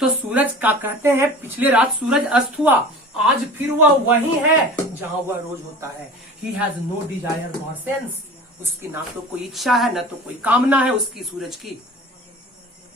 तो सूरज का कहते हैं पिछले रात सूरज अस्त हुआ, आज फिर वह वही है जहां वह रोज होता है। He has no desire nor sense. उसकी ना तो कोई इच्छा है, ना तो कोई कामना है उसकी सूरज की,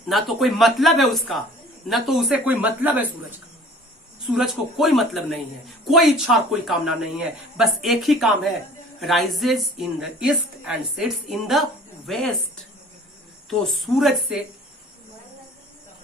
ना तो कोई मतलब है उसका, ना तो उसे कोई मतलब है सूरज का। सूरज को कोई मतलब नहीं है, कोई इच्छा और कोई कामना नहीं है। बस एक ही काम है, rises in the east and sets in the west. तो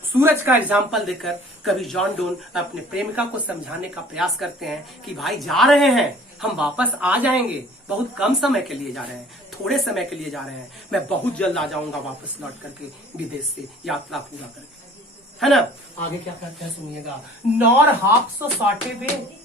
सूरज का एग्जाम्पल देकर कवि जॉन डोन अपने प्रेमिका को समझाने का प्रयास करते हैं कि भाई जा रहे हैं, हम वापस आ जाएंगे, बहुत कम समय के लिए जा रहे हैं, थोड़े समय के लिए जा रहे हैं, मैं बहुत जल्द आ जाऊंगा वापस लौट करके विदेश से यात्रा पूरा करके, है ना। आगे क्या कहते हैं सुनिएगा। नॉर हाफ सो शॉर्टे वे।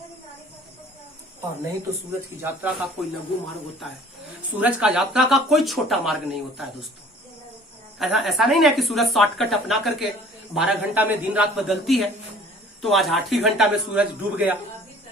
और नहीं तो सूरज की यात्रा का कोई लघु मार्ग होता है, सूरज का यात्रा का कोई छोटा मार्ग नहीं होता है दोस्तों। ऐसा नहीं है कि सूरज शॉर्टकट अपना करके 12 घंटा में दिन रात बदलती है, तो आज 8 ही घंटा में सूरज डूब गया,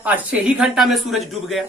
आज 6 ही घंटा में सूरज डूब गया,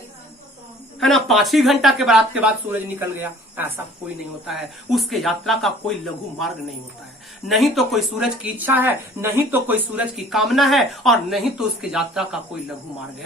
है ना, 5 ही घंटा के बाद सूरज निकल गया। ऐसा कोई नहीं होता है। उसके यात्रा का कोई लघु मार्ग नहीं होता है। नहीं तो कोई सूरज की इच्छा है, नहीं तो कोई सूरज की कामना है, और नहीं तो उसके यात्रा का कोई लघु मार्ग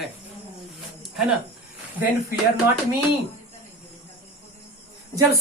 है ना। Then fear not me. जब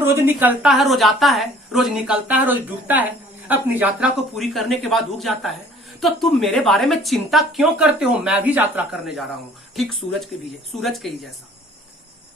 रोज निकलता है, रोज आता है, रोज निकलता है, रोज डूबता है, अपनी यात्रा को पूरी करने के बाद उग जाता है, तो तुम मेरे बारे में चिंता क्यों करते हो? मैं भी यात्रा करने जा रहा हूं, ठीक सूरज के ही जैसा।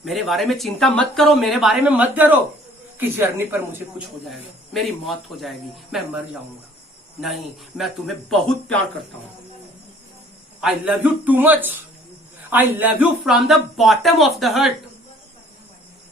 मेरे बारे में चिंता मत करो, मेरे बारे में मत करो कि जर्नी पर मुझे कुछ हो जाएगा, मेरी मौत हो जाएगी, मैं मर जाऊंगा। नहीं, मैं तुम्हें बहुत प्यार करता हूं। I love you too much, I love you from the bottom of the heart.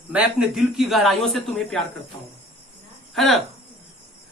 मैं अपने दिल की गहराइयों से तुम्हें प्यार करता हूं, है ना।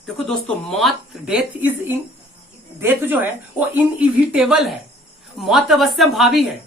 देखो दोस्तों, मौत, डेथ जो है वो इनइविटेबल है, मौत अवश्य भावी है,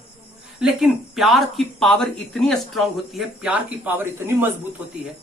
लेकिन प्यार की पावर इतनी स्ट्रांग होती है, प्यार की पावर इतनी मजबूत होती है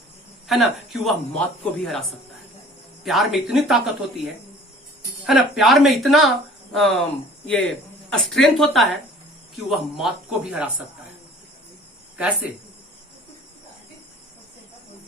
ना, कि वह मौत को भी हरा सकता है। प्यार में इतनी ताकत होती है ना, प्यार में इतना ये स्ट्रेंथ होता है कि वह मौत को भी हरा सकता है। कैसे?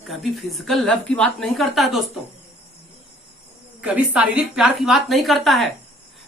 कभी फिजिकल लव की बात नहीं करता है दोस्तों, कभी शारीरिक प्यार की बात नहीं करता है,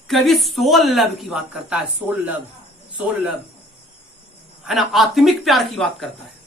कभी सोल लव की बात करता है। सोल लव है ना, आत्मिक प्यार की बात करता है।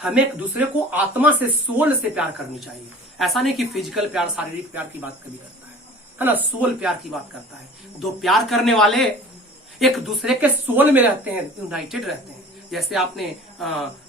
हमें एक दूसरे को आत्मा से, सोल से प्यार करनी चाहिए। ऐसा नहीं कि फिजिकल प्यार, शारीरिक प्यार की बात कभी करता है ना, सोल प्यार की बात करता है। दो प्यार करने वाले एक दूसरे के सोल में रहते हैं, यूनाइटेड रहते हैं। जैसे आपने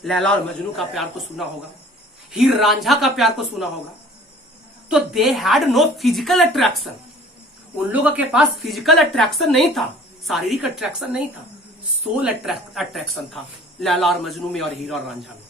लैला और मजनू का प्यार को सुना होगा, हीर रांझा का प्यार को सुना होगा। तो they had no physical attraction, उन लोगों के पास फिजिकल अट्रैक्शन नहीं था, शारीरिक अट्रैक्शन नहीं था, सोल अट्रैक्शन था। लैला और मजनू में और हीरा और रांझा में,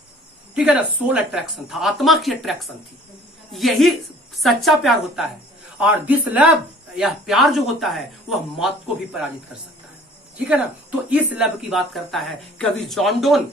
ठीक है ना। सोल अट्रैक्शन था, आत्मा की अट्रैक्शन थी। यही सच्चा प्यार होता है। और दिस लव, यह प्यार जो होता है वह मौत को भी पराजित कर सकता है, ठीक है ना। तो इस लव की बात करता है कवि John Donne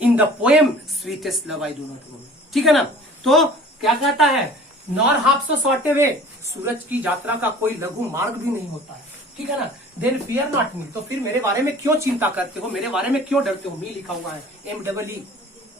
in the poem sweetest love I do not no, ठीक है ना। तो क्या कहता है, nor half so short way, सूरज की यात्रा का कोई लघु मार्ग भी नहीं होता है, ठीक है ना। देन फियर नॉट मी, तो फिर मेरे बारे में क्यों चिंता करते हो, मेरे बारे में क्यों डरते हो। मी लिखा हुआ है MEE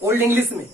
ओल्ड इंग्लिश में,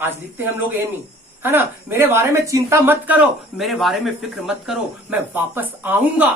आज लिखते हैं हम लोग एमी, है ना। मेरे बारे में चिंता मत करो, मेरे बारे में फिक्र मत करो, मैं वापस आऊंगा,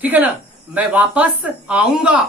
ठीक है ना, मैं वापस आऊंगा।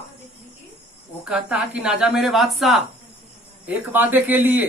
वो कहता है कि ना जा मेरे बादशाह, एक वादे के लिए,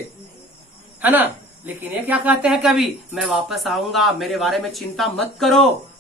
है ना। लेकिन ये क्या कहते हैं कभी, मैं वापस आऊंगा, मेरे बारे में चिंता मत करो,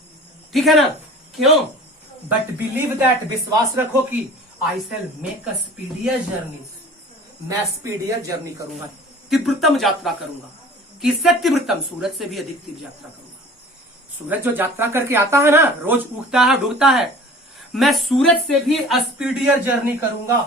ठीक है ना। क्यों, बट बिलीव दैट, विश्वास रखो कि आई शैल मेक अ स्पीडियर जर्नी, मैं स्पीडियर जर्नी करूंगा, तीव्रतम यात्रा करूंगा। किससे तीव्रतम, सूरज से भी अधिक तीव्र यात्रा करूंगा। सूरज जो यात्रा करके आता है ना, रोज उगता है डूबता है, मैं सूरज से भी स्पीडियर जर्नी करूंगा।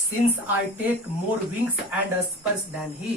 Since I take more wings and spurs than he,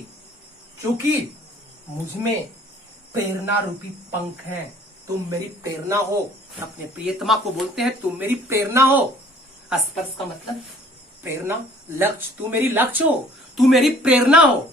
क्योंकि मुझ में प्रेरणा रूपी पंख है। तुम मेरी प्रेरणा हो, अपने प्रियतमा को बोलते हैं तुम मेरी प्रेरणा हो। स्पर्श का मतलब प्रेरणा, लक्ष्य, तू मेरी लक्ष्य हो, तू मेरी प्रेरणा हो।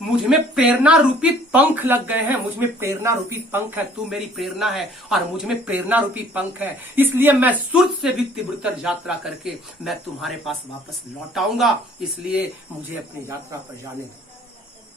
मुझ में प्रेरणा रूपी पंख लग गए हैं, मुझ में प्रेरणा रूपी पंख है, तू मेरी प्रेरणा है और मुझ में प्रेरणा रूपी पंख है। इसलिए मैं सूरज से भी तीव्रतर यात्रा करके मैं तुम्हारे पास वापस लौट आऊंगा। इसलिए मुझे अपनी यात्रा पर जाने दो,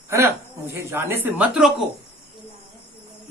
है ना, मुझे जाने से मत रोको।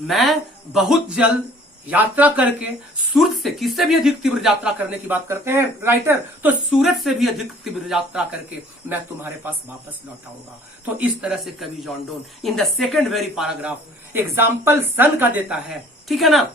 मैं बहुत जल्द यात्रा करके सूरज से, किससे भी अधिक तीव्र यात्रा करने की बात करते हैं राइटर, तो सूरज से भी अधिक तीव्र यात्रा करके मैं तुम्हारे पास वापस लौट आऊंगा। तो इस तरह से कवि John Donne in the second very paragraph example sun का देता है, ठीक है ना,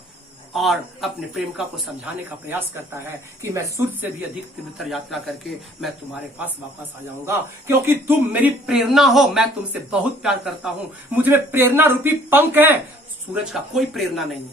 और अपने प्रेमिका को समझाने का प्रयास करता है कि मैं सूरज से भी अधिक तीव्रतर यात्रा करके मैं तुम्हारे पास वापस आ जाऊंगा, क्योंकि तुम मेरी प्रेरणा हो, मैं तुमसे बहुत प्यार करता हूं, मुझ में प्रेरणा रूपी पंख है, सूरज का कोई प्रेरणा नहीं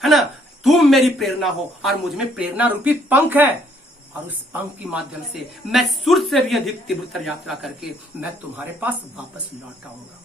है ना। तुम मेरी प्रेरणा हो और मुझ में प्रेरणा रूपी पंख है, और उस पंख के माध्यम से मैं सूरज से भी अधिक तीव्रतर यात्रा करके मैं तुम्हारे पास वापस लौट आऊंगा।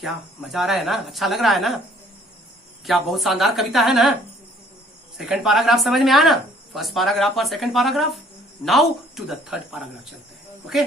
क्या मजा आ रहा है ना, अच्छा लग रहा है ना, क्या बहुत शानदार कविता है ना। सेकंड पैराग्राफ समझ में आया ना, फर्स्ट पैराग्राफ और second paragraph. Now to the third paragraph चलते हैं, ओके।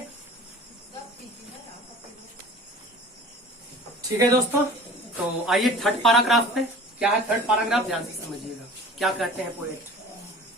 ठीक है दोस्तों, तो आइए थर्ड पैराग्राफ पे। क्या है थर्ड पैराग्राफ, ध्यान से समझिएगा। क्या कहते हैं पोएट,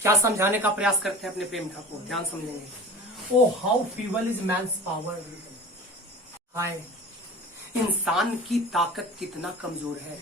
क्या समझाने का प्रयास करते हैं अपने प्रेमिका को, ध्यान समझेंगे। Oh how feeble is man's power, हाय इंसान की ताकत कितना कमजोर है।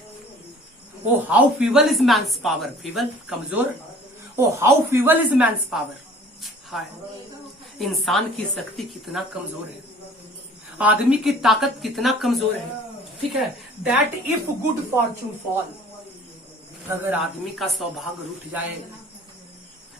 Oh how feeble is man's power, feeble कमजोर, oh how feeble is man's power, हाय इंसान की शक्ति कितना कमजोर है, आदमी की ताकत कितना कमजोर है, ठीक है। That if good fortune fall, अगर आदमी का सौभाग्य रूठ जाए,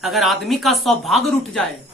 अगर आदमी का सौभाग्य रूठ जाए,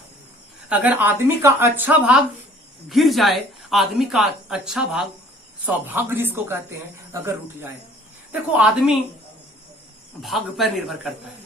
अगर आदमी का अच्छा भाग गिर जाए, आदमी का अच्छा भाग सौभाग्य जिसको कहते हैं, अगर रूठ जाए। देखो आदमी भाग्य पर निर्भर करता है,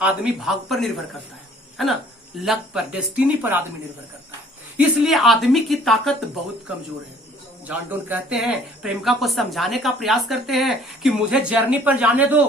आदमी भाग पर निर्भर करता है ना, लक पर, डेस्टिनी पर आदमी निर्भर करता है। इसलिए आदमी की ताकत बहुत कमजोर है। जॉन डोन कहते हैं, प्रेमिका को समझाने का प्रयास करते हैं कि मुझे जर्नी पर जाने दो।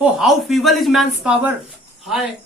Oh how feeble is man's power, हाय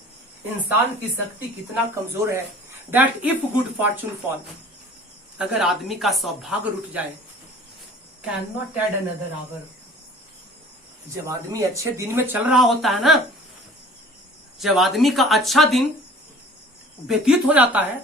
इंसान की शक्ति कितना कमजोर है। That if good fortune fall, अगर आदमी का सौभाग्य रूठ जाए, can not add another hour, जब आदमी अच्छे दिन में चल रहा होता है ना, जब आदमी का अच्छा दिन व्यतीत हो जाता है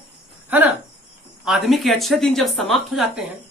ना, आदमी के अच्छे दिन जब समाप्त हो जाते हैं,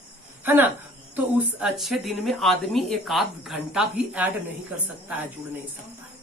है ना, तो उस अच्छे दिन में आदमी एक आध घंटा भी ऐड नहीं कर सकता है, जुड़ नहीं सकता है।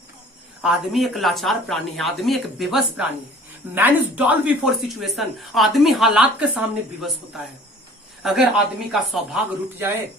आदमी एक लाचार प्राणी है, आदमी एक बेबस प्राणी है। Man is doll before situation, आदमी हालात के सामने विवश होता है। अगर आदमी का सौभाग्य रूठ जाए,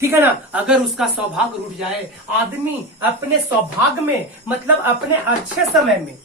ठीक है ना, अगर उसका सौभाग्य रूठ जाए, आदमी अपने सौभाग्य में, मतलब अपने अच्छे समय में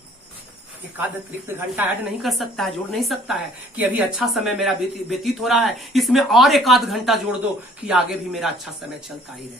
एक आध अतिरिक्त घंटा ऐड नहीं कर सकता है, जोड़ नहीं सकता है कि अभी अच्छा समय मेरा व्यतीत हो रहा है, इसमें और एक आध घंटा जोड़ दो कि आगे भी मेरा अच्छा समय चलता ही रहे,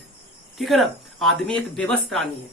ठीक है ना। आदमी एक बेबस प्राणी है,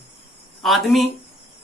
आदमी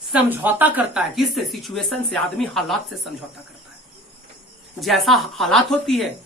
समझौता करता है। किससे? सिचुएशन से। आदमी हालात से समझौता करता है। जैसा हालात होती है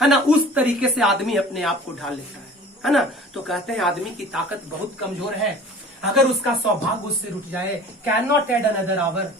ना, उस तरीके से आदमी अपने आप को ढाल लेता है ना। तो कहते हैं आदमी की ताकत बहुत कमजोर है। अगर उसका सौभाग्य उससे रुक जाए, can not add another hour,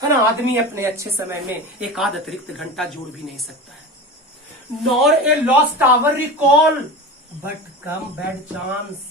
है ना। आदमी अपने अच्छे समय में एक आध अतिरिक्त घंटा जोड़ भी नहीं सकता है। Nor a lost hour recall but come bad chance.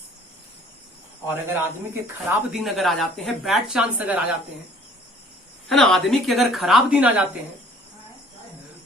और अगर आदमी के खराब दिन अगर आ जाते हैं, बैड चांस अगर आ जाते हैं, है ना, आदमी के अगर खराब दिन आ जाते हैं,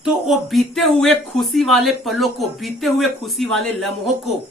तो वो बीते हुए खुशी वाले पलों को, बीते हुए खुशी वाले लम्हों को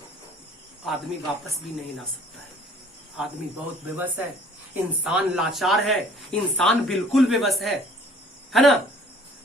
आदमी वापस भी नहीं ला सकता है। आदमी बहुत बेबस है, इंसान लाचार है, इंसान बिल्कुल बेबस है ना।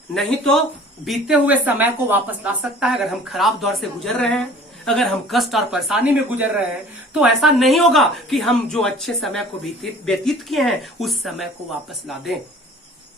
नहीं तो बीते हुए समय को वापस ला सकता है। अगर हम खराब दौर से गुजर रहे हैं, अगर हम कष्ट और परेशानी में गुजर रहे हैं, तो ऐसा नहीं होगा कि हम जो अच्छे समय को व्यतीत किए हैं उस समय को वापस ला दें,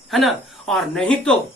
है ना। और नहीं तो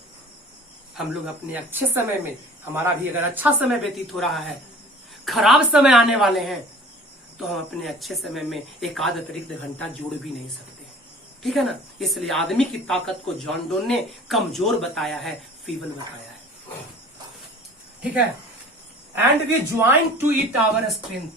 हम लोग अपने अच्छे समय में, हमारा भी अगर अच्छा समय व्यतीत हो रहा है, खराब समय आने वाले हैं, तो हम अपने अच्छे समय में एक आध अतिरिक्त घंटा जोड़ भी नहीं सकते, ठीक है ना। इसलिए आदमी की ताकत को जॉन डोन ने कमजोर बताया है, फीबल बताया है, ठीक है। And we join to it our strength.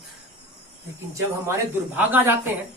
लेकिन जब हमारे दुर्भाग्य आ जाते हैं,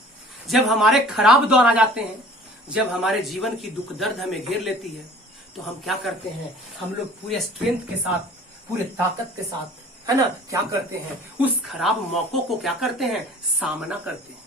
जब हमारे खराब दौर आ जाते हैं, जब हमारे जीवन की दुख दर्द हमें घेर लेती है, तो हम क्या करते हैं? हम लोग पूरे स्ट्रेंथ के साथ, पूरे ताकत के साथ, है ना, क्या करते हैं? उस खराब मौकों को क्या करते हैं? सामना करते हैं,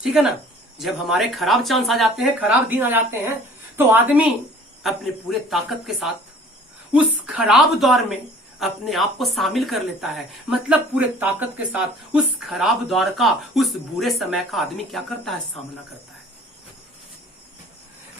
ठीक है ना। जब हमारे खराब चांस आ जाते हैं, खराब दिन आ जाते हैं, तो आदमी अपने पूरे ताकत के साथ उस खराब दौर में अपने आप को शामिल कर लेता है। मतलब पूरे ताकत के साथ उस खराब दौर का, उस बुरे समय का आदमी क्या करता है? सामना करता है।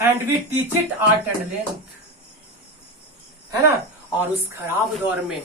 And we teach it art and length, है ना। और उस खराब दौर में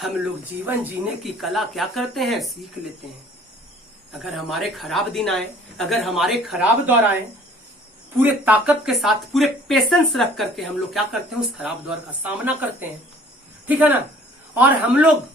हम लोग जीवन जीने की कला क्या करते हैं? सीख लेते हैं। अगर हमारे खराब दिन आए, अगर हमारे खराब दौर आए, पूरे ताकत के साथ, पूरे पेशेंस रख करके हम लोग क्या करते हैं? उस खराब दौर का सामना करते हैं, ठीक है ना। और हम लोग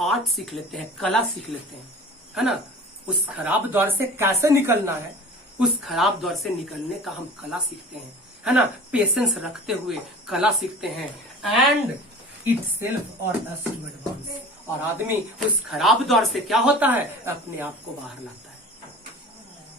आर्ट सीख लेते हैं, कला सीख लेते हैं, है ना। उस खराब दौर से कैसे निकलना है, उस खराब दौर से निकलने का हम कला सीखते हैं, है ना। पेशेंस रखते हुए कला सीखते हैं। एंड इट सेल्फ और अस टू एडवांस। और आदमी उस खराब दौर से क्या होता है? अपने आप को बाहर लाता है।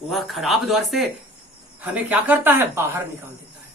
वह खराब दौर से हमें क्या करता है? बाहर निकाल देता है।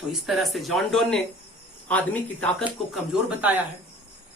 तो इस तरह से जॉन डोन ने आदमी की ताकत को कमजोर बताया है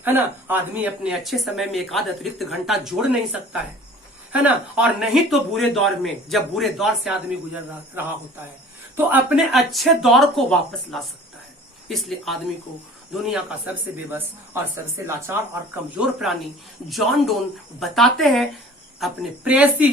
ना। आदमी अपने अच्छे समय में एक आध अतिरिक्त घंटा जोड़ नहीं सकता है ना। और नहीं तो बुरे दौर में, जब बुरे दौर से आदमी गुजर रहा होता है, तो अपने अच्छे दौर को वापस ला सकता है। इसलिए आदमी को दुनिया का सबसे बेबस और सबसे लाचार और कमजोर प्राणी जॉन डोन बताते हैं, अपने प्रेयसी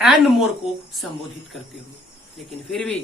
एन मोर को संबोधित करते हुए। लेकिन फिर भी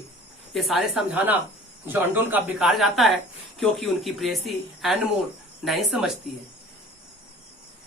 ये सारे समझाना जॉन डोन का बेकार जाता है, क्योंकि उनकी प्रेयसी एन मोर नहीं समझती है।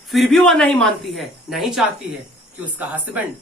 फिर भी वह नहीं मानती है, नहीं चाहती है कि उसका हस्बैंड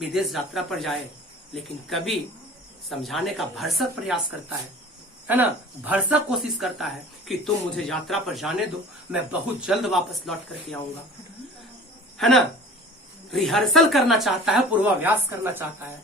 विदेश यात्रा पर जाए। लेकिन कभी समझाने का भरसक प्रयास करता है ना, भरसक कोशिश करता है कि तुम मुझे यात्रा पर जाने दो, मैं बहुत जल्द वापस लौट करके आऊंगा, है ना। रिहर्सल करना चाहता है, पूर्वाभ्यास करना चाहता है,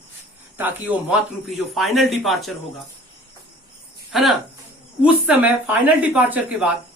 ताकि वो मौत रूपी जो फाइनल डिपार्चर होगा, है ना, उस समय फाइनल डिपार्चर के बाद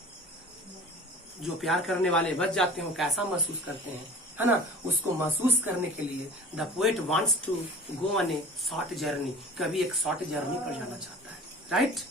जो प्यार करने वाले बच जाते हैं वो कैसा महसूस करते हैं, है ना। उसको महसूस करने के लिए the poet wants to go on a short journey, कभी एक शॉर्ट जर्नी पर जाना चाहता है, राइट।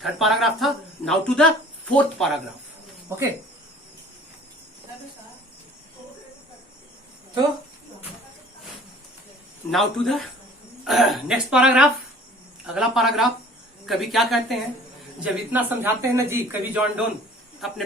थर्ड पैराग्राफ था। Now to the fourth paragraph, okay. तो now to the next paragraph, अगला पैराग्राफ। कभी क्या कहते हैं, जब इतना समझाते हैं ना जी, कभी जॉन डोन अपने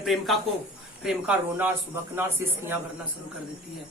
प्रेमिका रोना और सुबकना और सिसकियां भरना शुरू कर देती है।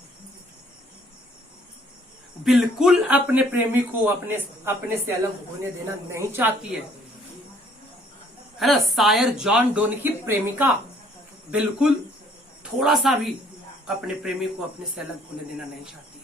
बिल्कुल अपने प्रेमी को अपने से अलग होने देना नहीं चाहती है ना। शायर जॉन डोन की प्रेमिका बिल्कुल थोड़ा सा भी अपने प्रेमी को अपने से अलग होने देना नहीं चाहती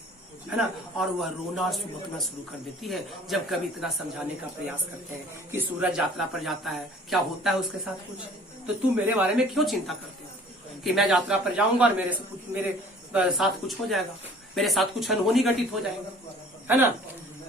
है ना। और वह रोना और सुबकना शुरू कर देती है जब कभी इतना समझाने का प्रयास करते हैं कि सूरज यात्रा पर जाता है, क्या होता है उसके साथ कुछ, तो तुम मेरे बारे में क्यों चिंता करते हो कि मैं यात्रा पर जाऊंगा और मेरे साथ कुछ हो जाएगा, मेरे साथ कुछ अनहोनी घटित हो जाएगा, है ना।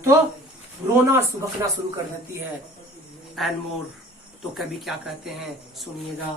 तो रोना सुबकना शुरू कर देती है एंड मोर। तो कभी क्या कहते हैं सुनिएगा,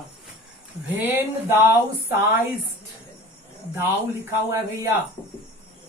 व्हेन दाउ साइस्ट, दाउ लिखा हुआ है भैया,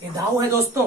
ये दाउ है दोस्तों,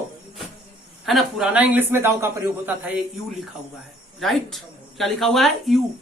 है ना। पुराना इंग्लिश में दाउ का प्रयोग होता था, ये यू लिखा हुआ है, राइट। क्या लिखा हुआ है? यू।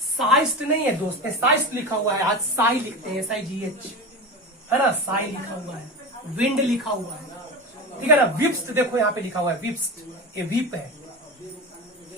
साइस्ट नहीं है दोस्त, साइस्ट लिखा हुआ है, आज साई लिखते हैं, SIGH, है ना। साई लिखा हुआ है, विंड लिखा हुआ है, ठीक है ना। विप्स्ट देखो यहाँ पे लिखा हुआ है, विप्स्ट, ये विप है।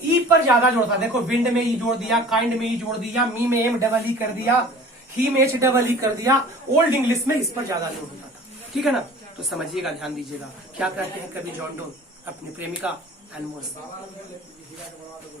ई पर ज्यादा जोड़ता है, देखो विंड में ई जोड़ दिया, काइंड में ई जोड़ दिया, मी में एम डबल ई कर दिया, ही में एच डबल ई कर दिया। ओल्ड इंग्लिश में इस पर ज्यादा जोड़ होता था, ठीक है ना। तो समझिएगा, ध्यान दीजिएगा। क्या कहते हैं कवि जॉन डोन अपनी प्रेमिका एनमोल से,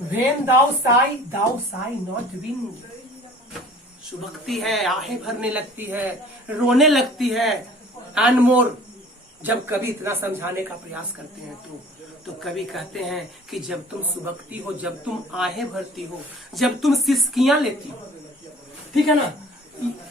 when thou sigh not wind, सुबकती है, आहें भरने लगती है, रोने लगती है एंड मोर। जब कभी इतना समझाने का प्रयास करते हैं तो कभी कहते हैं कि जब तुम सुबकती हो, जब तुम आहें भरती हो, जब तुम सिसकियां लेती हो, ठीक है ना।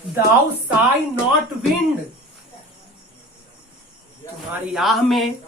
दाउ साई नॉट विंड, तुम्हारी आह में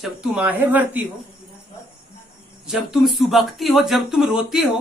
जब तुम आहें भरती हो, जब तुम सुबकती हो, जब तुम रोती हो,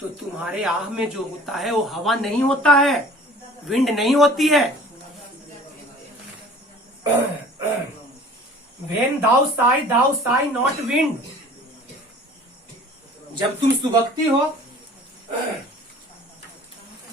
तो तुम्हारे आह में जो होता है वो हवा नहीं होता है, विंड नहीं होती है। When thou sigh not wind, जब तुम सुबकती हो,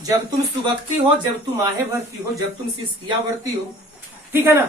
जब तुम सुबकती हो, जब तुम आहें भरती हो, जब तुम सिसकियां भरती हो, ठीक है ना।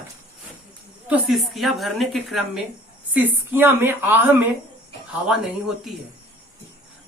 तो सिसकियां भरने के क्रम में, सिसकियां में, आह में हवा नहीं होती है।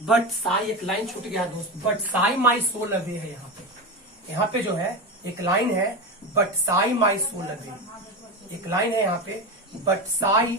बट साई, एक लाइन छूट गया दोस्त, but sigh my soul away है यहाँ पे जो है एक लाइन है, but sigh my soul away, एक लाइन है यहाँ पे, but sigh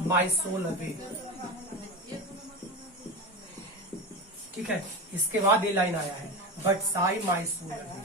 my soul away, ठीक है। इसके बाद ये लाइन आया है, but sigh my soul away,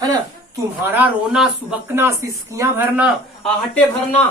है ना। तुम्हारा रोना सुबकना, सिसकियां भरना, आहटे भरना,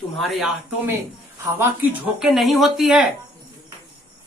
तुम्हारे आहटों में हवा की झोंके नहीं होती है,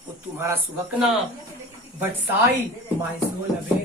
वो तुम्हारा सुबकना, but sigh my soul away,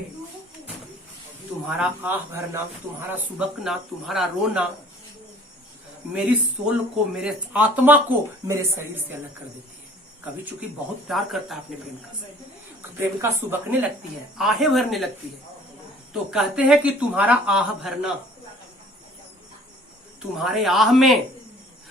तुम्हारा आह भरना, तुम्हारा सुबकना, तुम्हारा रोना मेरी सोल को, मेरे आत्मा को मेरे शरीर से अलग कर देती है। कभी चूंकि बहुत प्यार करता है अपने प्रेमिका से, प्रेमिका सुबकने लगती है, आहें भरने लगती है, तो कहते हैं कि तुम्हारा आह भरना, तुम्हारे आह में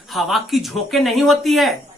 हवा की झोंके नहीं होती है,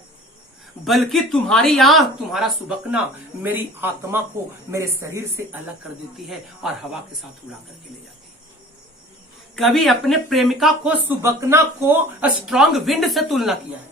बल्कि तुम्हारी आह, तुम्हारा सुबकना मेरी आत्मा को मेरे शरीर से अलग कर देती है और हवा के साथ उड़ा करके ले जाती है। कभी अपने प्रेमिका को, सुबकना को स्ट्रॉन्ग विंड से तुलना किया है।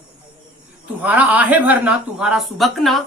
तुम्हारा आहें भरना, तुम्हारा सुबकना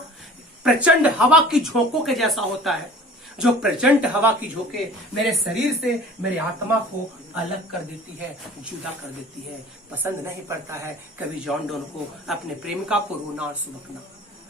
प्रचंड हवा की झोंकों के जैसा होता है, जो प्रचंड हवा की झोंके मेरे शरीर से मेरे आत्मा को अलग कर देती है, जुदा कर देती है। पसंद नहीं पड़ता है कवि जॉन डोन को अपने प्रेमिका को रोना और सुबकना,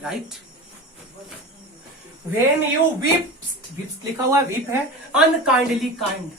right. When you weeps, weeps लिखा हुआ है, वीप है अनकाइंडली काइंड,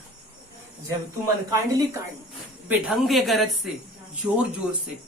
जब तुम अनकाइंडली काइंड, बेढंगे गरज से, जोर जोर से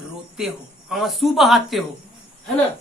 रोते हो, आंसू बहाते हो, है ना।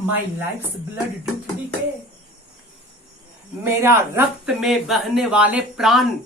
माई लाइफ्स ब्लड डूथ डीके, मेरा रक्त में बहने वाले प्राण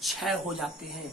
क्षय हो जाते हैं।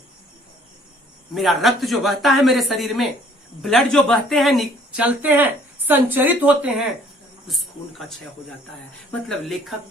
मेरा रक्त जो बहता है मेरे शरीर में, ब्लड जो बहते हैं, चलते हैं, संचरित होते हैं, उस खून का क्षय हो जाता है। मतलब लेखक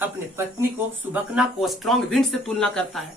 अपने पत्नी को, सुबकना को स्ट्रॉन्ग विंड से तुलना करता है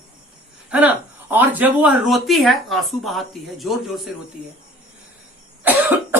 ना। और जब वह रोती है, आंसू बहाती है, जोर जोर से रोती है,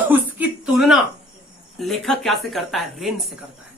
उसकी तुलना लेखक क्या से करता है? रेन से करता है,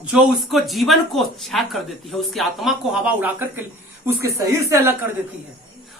जो उसको जीवन को क्षय कर देती है, उसकी आत्मा को हवा उड़ाकर के उसके शरीर से अलग कर देती है,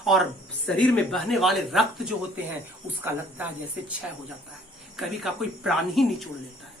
और शरीर में बहने वाले रक्त जो होते हैं उसका लगता है जैसे क्षय हो जाता है, कभी का कोई प्राण ही निचोड़ लेता है।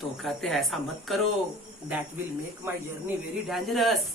तो कहते हैं ऐसा मत करो, that will make my journey very dangerous,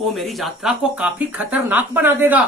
वो मेरी यात्रा को काफी खतरनाक बना देगा,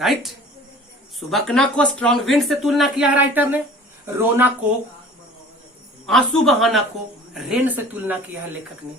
राइट। सुबकना को स्ट्रॉन्ग विंड से तुलना किया है राइटर ने, रोना को, आंसू बहाना को रेन से तुलना किया है लेखक ने,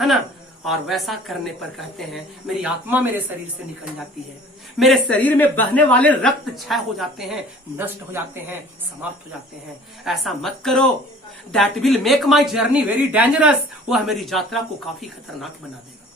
है ना। और वैसा करने पर कहते हैं मेरी आत्मा मेरे शरीर से निकल जाती है, मेरे शरीर में बहने वाले रक्त क्षय हो जाते हैं, नष्ट हो जाते हैं, समाप्त हो जाते हैं। ऐसा मत करो, that will make my journey very dangerous, वह मेरी यात्रा को काफी खतरनाक बना देगा।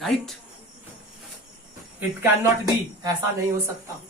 Right? It can not be, ऐसा नहीं हो सकता।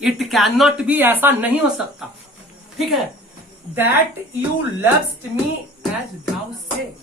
इट कैन नॉट बी, ऐसा नहीं हो सकता। ठीक है? That you loved me as thou say,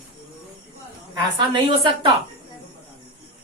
ऐसा नहीं हो सकता।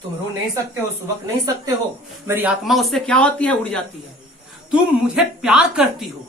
तुम रो नहीं सकते हो, सुबक नहीं सकते हो, मेरी आत्मा उससे क्या होती है, उड़ जाती है। तुम मुझे प्यार करती हो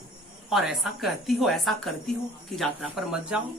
और ऐसा कहती हो, ऐसा करती हो कि यात्रा पर मत जाओ,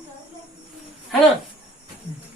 है ना?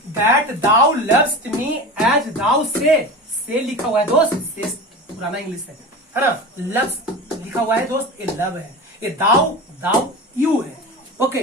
That thou लव्स्ट me as thou से लिखा हुआ है दोस्त, से पुराना इंग्लिश है ना? लव्स लिखा हुआ है दोस्त, ये लव है। ये दाउ यू है। ओके,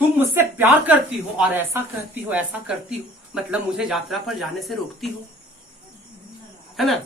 तुम मुझसे प्यार करती हो और ऐसा कहती हो, ऐसा करती हो, मतलब मुझे यात्रा पर जाने से रोकती हो, है ना?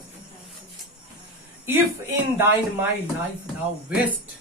If in thine my life thou waste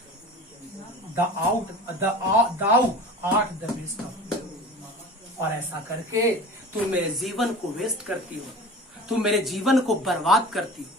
thou art the best of me, और ऐसा करके तुम मेरे जीवन को वेस्ट करती हो, तुम मेरे जीवन को बर्बाद करती हो।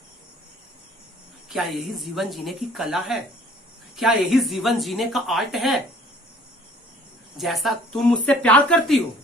क्या यही जीवन जीने की कला है? क्या यही जीवन जीने का आर्ट है? जैसा तुम मुझसे प्यार करती हो,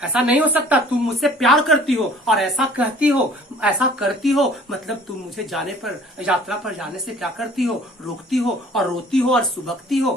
ऐसा नहीं हो सकता। तुम मुझसे प्यार करती हो और ऐसा कहती हो, ऐसा करती हो, मतलब तुम मुझे जाने पर, यात्रा पर जाने से क्या करती हो, रोकती हो और रोती हो और सुबकती हो।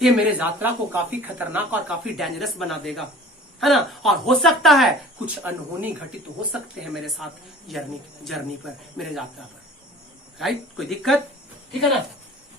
ये मेरे यात्रा को काफी खतरनाक और काफी डेंजरस बना देगा, है ना? और हो सकता है कुछ अनहोनी घटित हो सकते हैं मेरे साथ जर्नी पर, मेरे यात्रा पर। राइट? कोई दिक्कत? ठीक है ना?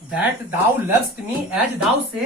That thou लव्स्ट me as thou से,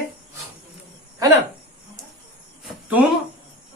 है ना? तुम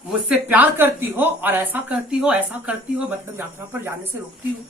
मुझसे प्यार करती हो और ऐसा करती हो, ऐसा करती हो, मतलब यात्रा पर जाने से रोकती हो।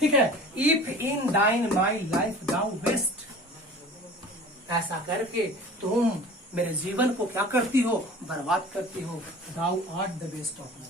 ठीक है? If in thine my life thou waste, ऐसा करके तुम मेरे जीवन को क्या करती हो, बर्बाद करती हो। Thou art the best of me,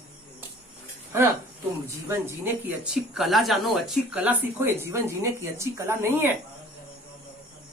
है ना? तुम जीवन जीने की अच्छी कला जानो, अच्छी कला सीखो। ये जीवन जीने की अच्छी कला नहीं है।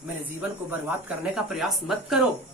मेरे जीवन को बर्बाद करने का प्रयास मत करो,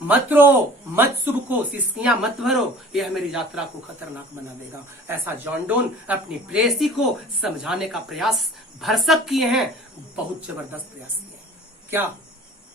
मत रो, मत सुबको, सिसकियां मत भरो, यह मेरी यात्रा को खतरनाक बना देगा। ऐसा जॉन डोन अपनी प्रेयसी को समझाने का प्रयास भरसक किए हैं, बहुत जबरदस्त प्रयास किए हैं। क्या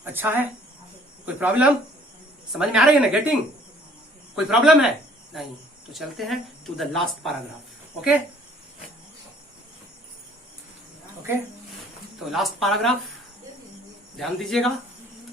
अच्छा है? कोई प्रॉब्लम समझ में आ रही है ना? गेटिंग? कोई प्रॉब्लम है? नहीं? तो चलते हैं to the last paragraph. Okay okay, तो लास्ट पैराग्राफ ध्यान दीजिएगा।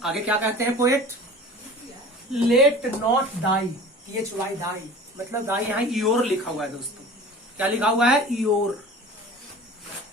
आगे क्या कहते हैं poet? Let not thy, THY thy, मतलब दाई यहां ईयोर लिखा हुआ है दोस्तों। क्या लिखा हुआ है? ईयोर।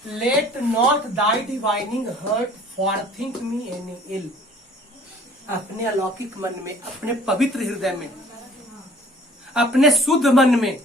Let not thy divining heart forethink me any ill, अपने अलौकिक मन में, अपने पवित्र हृदय में, अपने शुद्ध मन में,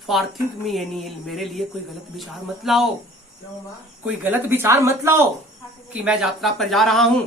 फॉर थिंक मी एनी इल, मेरे लिए कोई गलत विचार मत लाओ, कोई गलत विचार मत लाओ कि मैं यात्रा पर जा रहा हूं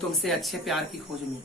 तुमसे अच्छे प्यार की खोज में।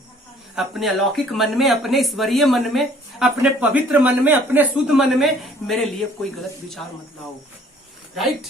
अपने अलौकिक मन में, अपने ईश्वरीय मन में, अपने पवित्र मन में, अपने शुद्ध मन में मेरे लिए कोई गलत विचार मत लाओ। राइट?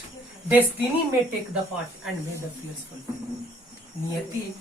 डेस्टिनी में take the part and may the fears fulfil, नियति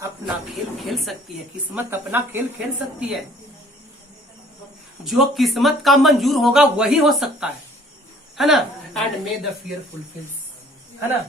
अपना खेल खेल सकती है, किस्मत अपना खेल खेल सकती है। जो किस्मत का मंजूर होगा वही हो सकता है ना? And may the fear fulfils, है ना?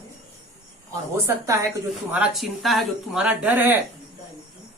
और हो सकता है कि जो तुम्हारा चिंता है, जो तुम्हारा डर है,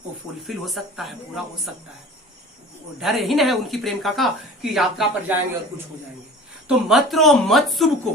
वो फुलफिल हो सकता है, पूरा हो सकता है। वो डर ही नहीं है उनकी प्रेमिका का कि यात्रा पर जाएंगे और कुछ हो जाएंगे। तो मत रो, मत शुभ को,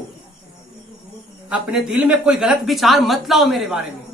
अपने दिल में कोई गलत विचार मत लाओ मेरे बारे में।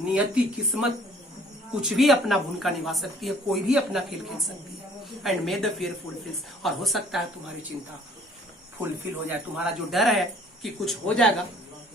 नियति, किस्मत कुछ भी अपना भूमिका निभा सकती है, कोई भी अपना खेल खेल सकती है। And may the fear fulfils, और हो सकता है तुम्हारी चिंता फुलफिल हो जाए, तुम्हारा जो डर है कि कुछ हो जाएगा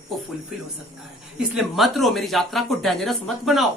वो फुलफिल हो सकता है। इसलिए मत रो, मेरी यात्रा को डेंजरस मत बनाओ।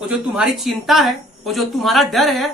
वो जो तुम्हारी चिंता है, वो जो तुम्हारा डर है,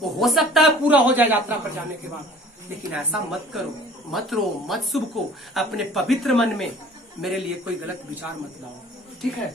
वो हो सकता है पूरा हो जाए यात्रा पर जाने के बाद, लेकिन ऐसा मत करो, मत रो, मत शुभ को, अपने पवित्र मन में मेरे लिए कोई गलत विचार मत लाओ। ठीक है?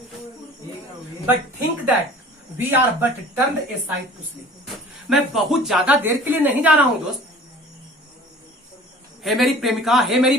But think that we are but turn aside to sleep, मैं बहुत ज्यादा देर के लिए नहीं जा रहा हूं दोस्त। हे मेरी प्रेमिका, हे मेरी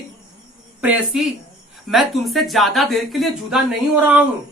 प्रेयसी, मैं तुमसे ज्यादा देर के लिए जुदा नहीं हो रहा हूं।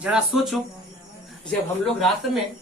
जरा सोचो, जब हम लोग रात में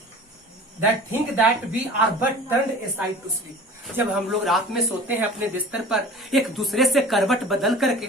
that think that we are but turn aside to sleep, जब हम लोग रात में सोते हैं अपने बिस्तर पर एक दूसरे से करवट बदल करके,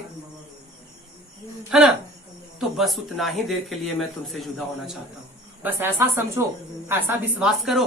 है ना? तो बस उतना ही देर के लिए मैं तुमसे जुदा होना चाहता हूं। बस ऐसा समझो, ऐसा विश्वास करो,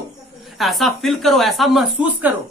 ऐसा फील करो, ऐसा महसूस करो।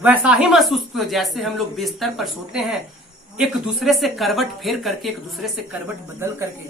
वैसा ही महसूस करो जैसे हम लोग बिस्तर पर सोते हैं, एक दूसरे से करवट फेर करके, एक दूसरे से करवट बदल करके,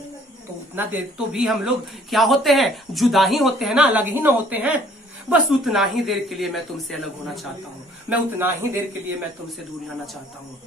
तो उतना देर तो भी हम लोग क्या होते हैं, जुदा ही होते हैं ना, अलग ही ना होते हैं। बस उतना ही देर के लिए मैं तुमसे अलग होना चाहता हूँ, मैं उतना ही देर के लिए मैं तुमसे दूर जाना चाहता हूँ,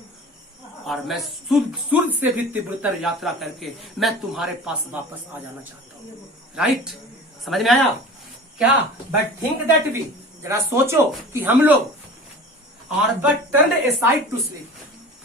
और मैं सूर्य से भी तीव्रतर यात्रा करके मैं तुम्हारे पास वापस आ जाना चाहता हूँ। राइट, समझ में आया क्या? बट थिंक दैट वी, जरा सोचो कि हम लोग are but turn aside to sleep,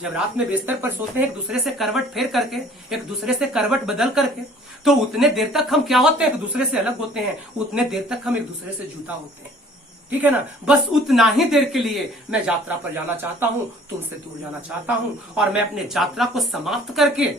जब रात में बिस्तर पर सोते हैं एक दूसरे से करवट फेर करके, एक दूसरे से करवट बदल करके, तो उतने देर तक हम क्या होते हैं, एक दूसरे से अलग होते हैं, उतने देर तक हम एक दूसरे से जुदा होते हैं। ठीक है ना? बस उतना ही देर के लिए मैं यात्रा पर जाना चाहता हूं, तुमसे दूर जाना चाहता हूं, और मैं अपने यात्रा को समाप्त करके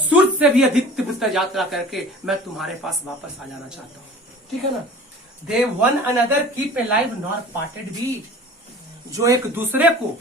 सूर्य से भी अधिक तीव्र यात्रा करके मैं तुम्हारे पास वापस आ जाना चाहता हूं। ठीक है ना? They one another keep alive nor parted be, जो एक दूसरे को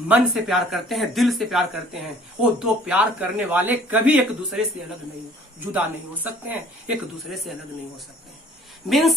मन से प्यार करते हैं, दिल से प्यार करते हैं, वो दो प्यार करने वाले कभी एक दूसरे से अलग नहीं, जुदा नहीं हो सकते हैं, एक दूसरे से अलग नहीं हो सकते हैं। Means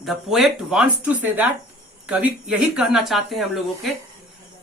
the poet wants to say that, कवि यही कहना चाहते हैं हम लोगों के,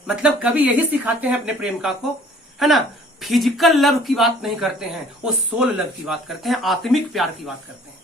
मतलब कवि यही सिखाते हैं अपने प्रेमिका को, है ना, फिजिकल लव की बात नहीं करते हैं, वो सोल लव की बात करते हैं, आत्मिक प्यार की बात करते हैं,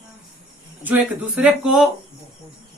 जो एक दूसरे को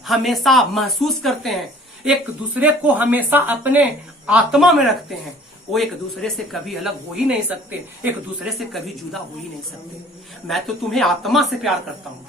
हमेशा महसूस करते हैं, एक दूसरे को हमेशा अपने आत्मा में रखते हैं, वो एक दूसरे से कभी अलग हो ही नहीं सकते, एक दूसरे से कभी जुदा हो ही नहीं सकते। मैं तो तुम्हें आत्मा से प्यार करता हूं,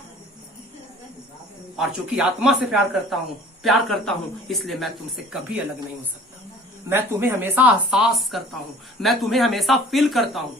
और चूंकि आत्मा से प्यार करता हूं, इसलिए मैं तुमसे कभी अलग नहीं हो सकता। मैं तुम्हें हमेशा एहसास करता हूं, मैं तुम्हें हमेशा फील करता हूं,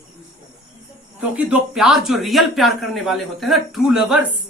क्योंकि दो प्यार जो रियल प्यार करने वाले होते हैं ना, ट्रू लवर्स,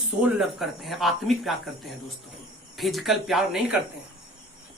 सोल लव करते हैं, आत्मिक प्यार करते हैं दोस्तों, फिजिकल प्यार नहीं करते हैं।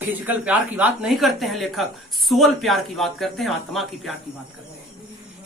फिजिकल प्यार की बात नहीं करते हैं लेखक, सोल प्यार की बात करते हैं, आत्मा की प्यार की बात करते हैं।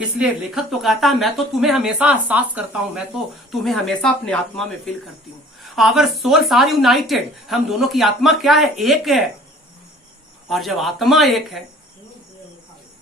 इसलिए लेखक तो कहता है मैं तो तुम्हें हमेशा एहसास करता हूं, मैं तो तुम्हें हमेशा अपने आत्मा में फील करती हूँ। आवर सोल्स आर यूनाइटेड, हम दोनों की आत्मा क्या है, एक है, और जब आत्मा एक है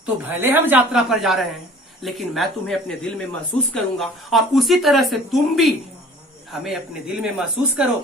तो भले हम यात्रा पर जा रहे हैं, लेकिन मैं तुम्हें अपने दिल में महसूस करूंगा, और उसी तरह से तुम भी हमें अपने दिल में महसूस करो।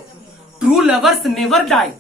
ट्रू लवर्स नेवर डाई,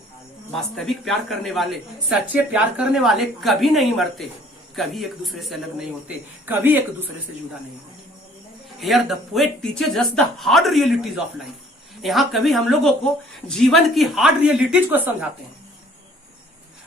वास्तविक प्यार करने वाले, सच्चे प्यार करने वाले कभी नहीं मरते, कभी एक दूसरे से अलग नहीं होते, कभी एक दूसरे से जुदा नहीं होते। Here the poet teaches us the hard realities of life, यहाँ कभी हम लोगों को जीवन की हार्ड रियलिटीज को समझाते हैं।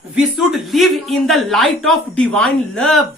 We should live in the light of divine love,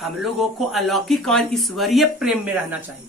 हम लोगों को अलौकिक और ईश्वरीय प्रेम में रहना चाहिए।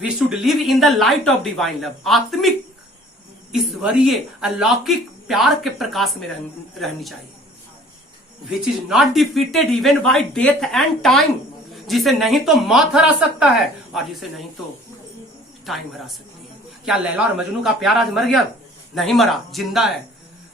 We should live in the light of divine love, आत्मिक ईश्वरीय अलौकिक प्यार के प्रकाश में रहनी चाहिए। Which is not defeated even by death and time, जिसे नहीं तो मौत हरा सकता है और जिसे नहीं तो टाइम हरा सकती है। क्या लैला और मजनू का प्यार आज मर गया? नहीं मरा, जिंदा है।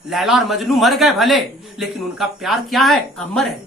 लैला और मजनू मर गए भले, लेकिन उनका प्यार क्या है, अमर है।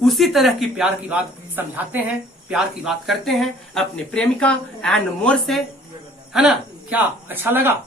उसी तरह की प्यार की बात समझाते हैं, प्यार की बात करते हैं अपने प्रेमिका एंड मोर से, है ना। क्या अच्छा लगा?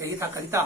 यही था कविता,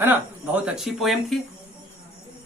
है ना। बहुत अच्छी पोएम थी,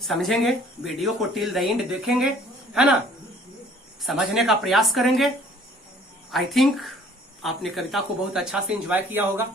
समझेंगे, वीडियो को टिल द एंड देखेंगे, है ना, समझने का प्रयास करेंगे। आई थिंक आपने कविता को बहुत अच्छा से एंजॉय किया होगा,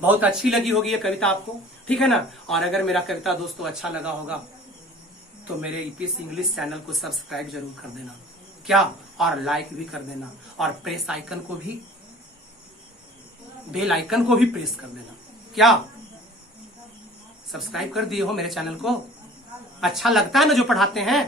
बहुत अच्छी लगी होगी ये कविता आपको, ठीक है ना। और अगर मेरा कविता दोस्तों अच्छा लगा होगा तो मेरे ईपीएस इंग्लिश चैनल को सब्सक्राइब जरूर कर देना, क्या, और लाइक भी कर देना, और प्रेस आइकन को भी, बेल आइकन को भी प्रेस कर देना। क्या सब्सक्राइब कर दिए हो मेरे चैनल को? अच्छा लगता है ना जो पढ़ाते हैं?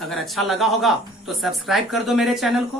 अगर अच्छा लगा होगा तो सब्सक्राइब कर दो मेरे चैनल को,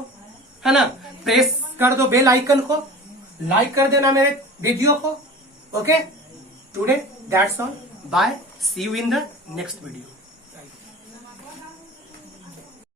है ना, प्रेस कर दो बेल आइकन को, लाइक कर देना मेरे वीडियो को। Okay, today that's all, bye, see you in the next video.